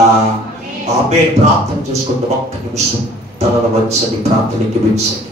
ఆమేన్. ప్రార్థన చేసుకుందాం. ఒక్క నిమిషం తనను వచ్చని ప్రార్థనకి వించండి.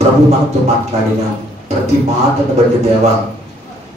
ప్రభు మనతో మాట్లాడిన ప్రతి మాటను బట్టి దేవా,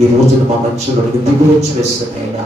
ఈ రోజున మా మధ్యలోకి దిగువచ్చి వేస్తున్నాయినా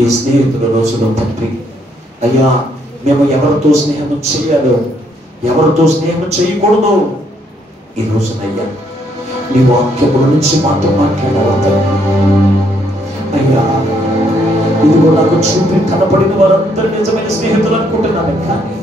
ఈ స్నేహితుల రోజులో తండ్రి అయ్యా, మేము ఎవరితో స్నేహం చేయాలో, ఎవరితో స్నేహం చేయకూడదు ఈ రోజునయ్యా నీ వాక్యముల నుంచి మాతో మాట్లాడాలి అయ్యా. ఇదిగో నాకు చూపి కనపడిన వారందరూ నిజమైన స్నేహితులు అనుకుంటున్నాను, కానీ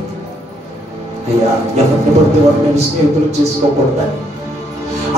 అయ్యా ఎవరిని పడితే వారు నేను స్నేహితులు చేసుకోకూడదని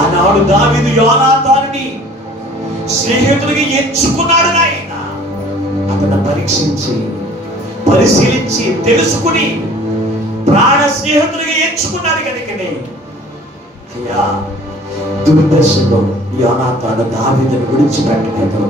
ఆనాడు దావీదు యోనాతానుని స్నేహితుడిగా ఎంచుకున్నాడు. ఆయన అతను పరిశీలించి తెలుసుకుని ప్రాణ స్నేహితుడిగా ఎంచుకున్నాడు. కనుకనే అయ్యా దుర్దశలో యోనాతాను దావీదును విడిచిపెట్టలేదు.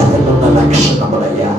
అతను ఉన్న లక్షణములయ్యా,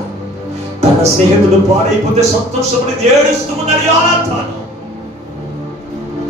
తన స్నేహితుడు పాడైపోతే సంతోషపడి ఏడుస్తూ ఉన్నాడు యోనాతాను.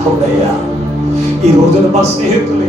అవునయ్యా, ఈ రోజున మా స్నేహితులు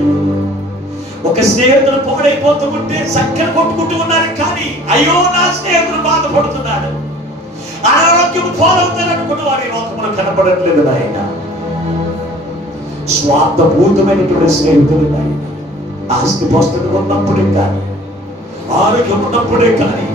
ఒక స్నేహితుడు పాడైపోతూ ఉంటే చక్కెర కొట్టుకుంటూ ఉన్నారు, కానీ అయ్యో నా స్నేహితుడు బాధపడుతున్నాడు, అనారోగ్యం పాలవుతాడు అనుకున్న వారి లోకములు కనపడట్లేదు నాయన. స్వార్థపూరితమైనటువంటి స్నేహితులు నాయన, ఆస్తిపాస్తులు ఉన్నప్పుడే కానీ, ఆరోగ్యం ఉన్నప్పుడే కానీ,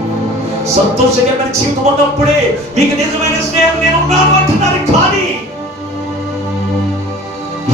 సంతోషకరమైన జీవితం ఉన్నప్పుడే మీకు నిజమైన స్నేహం నేను ఉన్నాను అంటున్నారు, కానీ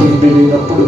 ఏమీ లేనప్పుడు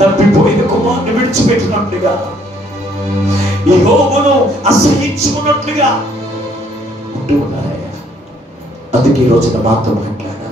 తప్పిపోయిన కుమారుని విడిచిపెట్టినట్లుగా, యెహోవాను అసహించుకున్నట్లుగా ఉంటూ ఉన్నారయ్యా. అందుకే ఈ రోజున మాతో మాట్లాడా,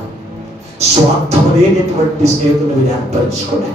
స్వార్థం లేనటువంటి స్నేహితులను మీరు ఏర్పరచుకోండి.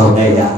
అవునయ్యా,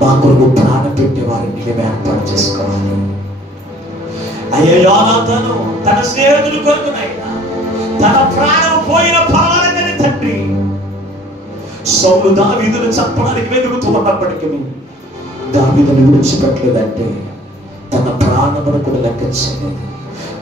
మా కొరకు ప్రాణం పెట్టే వారిని మేము ఏర్పాటు చేసుకోవాలి. అయ్యా, యోనాతాను తన స్నేహితుల కొరకునైనా తన ప్రాణం పోయిన పర్వాలేదని తండ్రి, సౌలు దావీదును చంపడానికి వెతుకుతూ ఉన్నప్పటికీ దావీదును విడిచిపెట్టలేదంటే తన ప్రాణమును కూడా లెక్కించలేదు.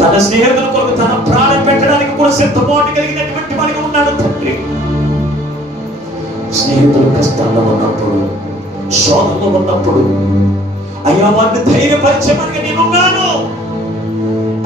తన స్నేహితుల కొరకు తన ప్రాణం పెట్టడానికి కూడా సిద్ధపాటు కలిగినటువంటి వాడిగా ఉన్నాడు తండ్రి. స్నేహితులు కష్టాల్లో ఉన్నప్పుడు, శోధనలో ఉన్నప్పుడు అయ్యా వారిని ధైర్యపరిచేవాడిగా నేనున్నాను.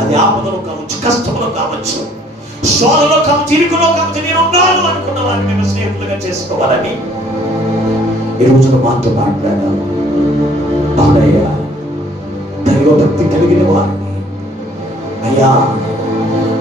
అది ఆపదలో కావచ్చు, కష్టంలో కావచ్చు, శోధనలో కావచ్చు, ఇరుకులో కావచ్చు, నేనున్నాను అనుకున్న వారిని మేము స్నేహితులుగా చేసుకోవాలని ఈ రోజున మాతో మాట్లాడాము. అవునయ్యా, దైవభక్తి కలిగిన వారిని, అయ్యా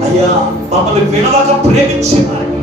అయ్యా మమ్మల్ని వినవక ప్రేమించే వారిని,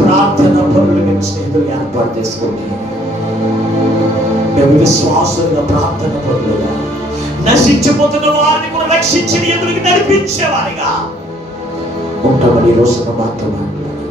ప్రార్థన పనులు మేము స్నేహితులు ఏర్పాటు చేసుకోండి. మేము విశ్వాసులుగా, ప్రార్థన పనులుగా, నశించిపోతున్న వారిని కూడా రక్షించి ఎదురుకి నడిపించేవారిగా ఉంటామని ఈ రోజున మాతో మాట్లాడు.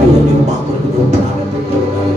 అయ్యా, నీవు మా కొరకు నువ్వు ప్రాణం పెట్టేవారు,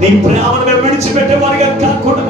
నీ ప్రేమను మేము విడిచిపెట్టేవారిగా కాకుండా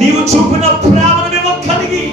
నీవు చూపిన ప్రేమను మేము కలిగి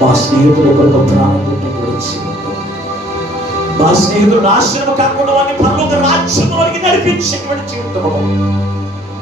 మా స్నేహితుల కొరకు ప్రాణం పెట్టి విడిచి, మా స్నేహితులు నాశనం కాకుండా వారిని పరలోక రాజ్యం వారికి నడిపించేటువంటి జీవితం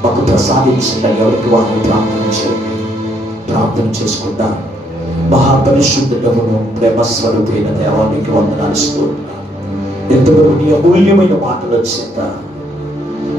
మాకు ప్రసాదించిందని ఎవరికి వారిని ప్రార్థన చేసుకుంటా. మహాపరిశుద్ధుడవును ప్రేమ స్వరూపైన దేవానికి వందనాలు ఇస్తున్నాను. ఎంతవరకు నీ అమూల్యమైన మాటల చేత,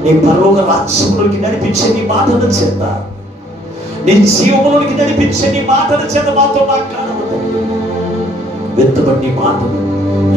నీ పరలోక రాజ్యంలోకి నడిపించే నీ మాటల చేత, నీ జీవంలోకి నడిపించే నీ మాటల చేత మాతో మాట్లాడవద్దు. వెత్తబడి మాటలు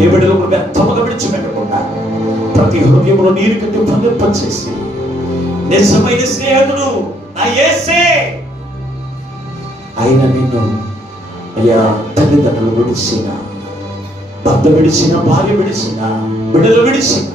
ఏ విడలో వ్యర్థముగా విడిచిపెట్టకుండా ప్రతి హృదయంలో నీరు కట్టి ఫలింపచేసి నిజమైన స్నేహితుడు నా యేసే, ఆయన నిన్ను అయ్యా తల్లిదండ్రులు విడిచిన, భర్త విడిచిన, భార్య విడిచిన, బిడ్డలు విడిచిన,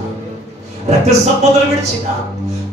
రక్త సంబంధాలు విడిచిన,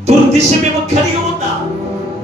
దుర్దిశ మేము కలిగి ఉన్నా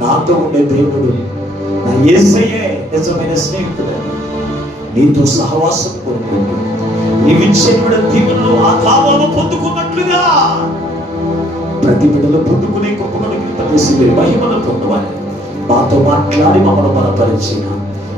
నాతో ఉండే దేవుడు నా యేసయ్యే నిజమైన స్నేహితుడు. నీతో సహవాసం కోరుకుంటూ నీవిచ్చే దీవెనలు ఆ కావాలను పొందుకున్నట్లుగా ప్రతి బిడ్డలు పొందుకునే కృపను కలిసి మీరు మహిమను పొందవాలి. మాతో మాట్లాడి మమ్మల్ని బలపరిచిన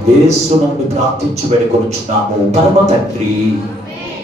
యేసు నన్ను ప్రార్థించి వేడుకొనుచున్నాము పరమ తండ్రి,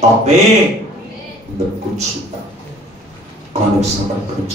ఆమేన్. కూర్చుంటాం, కానుక సమర్పించు.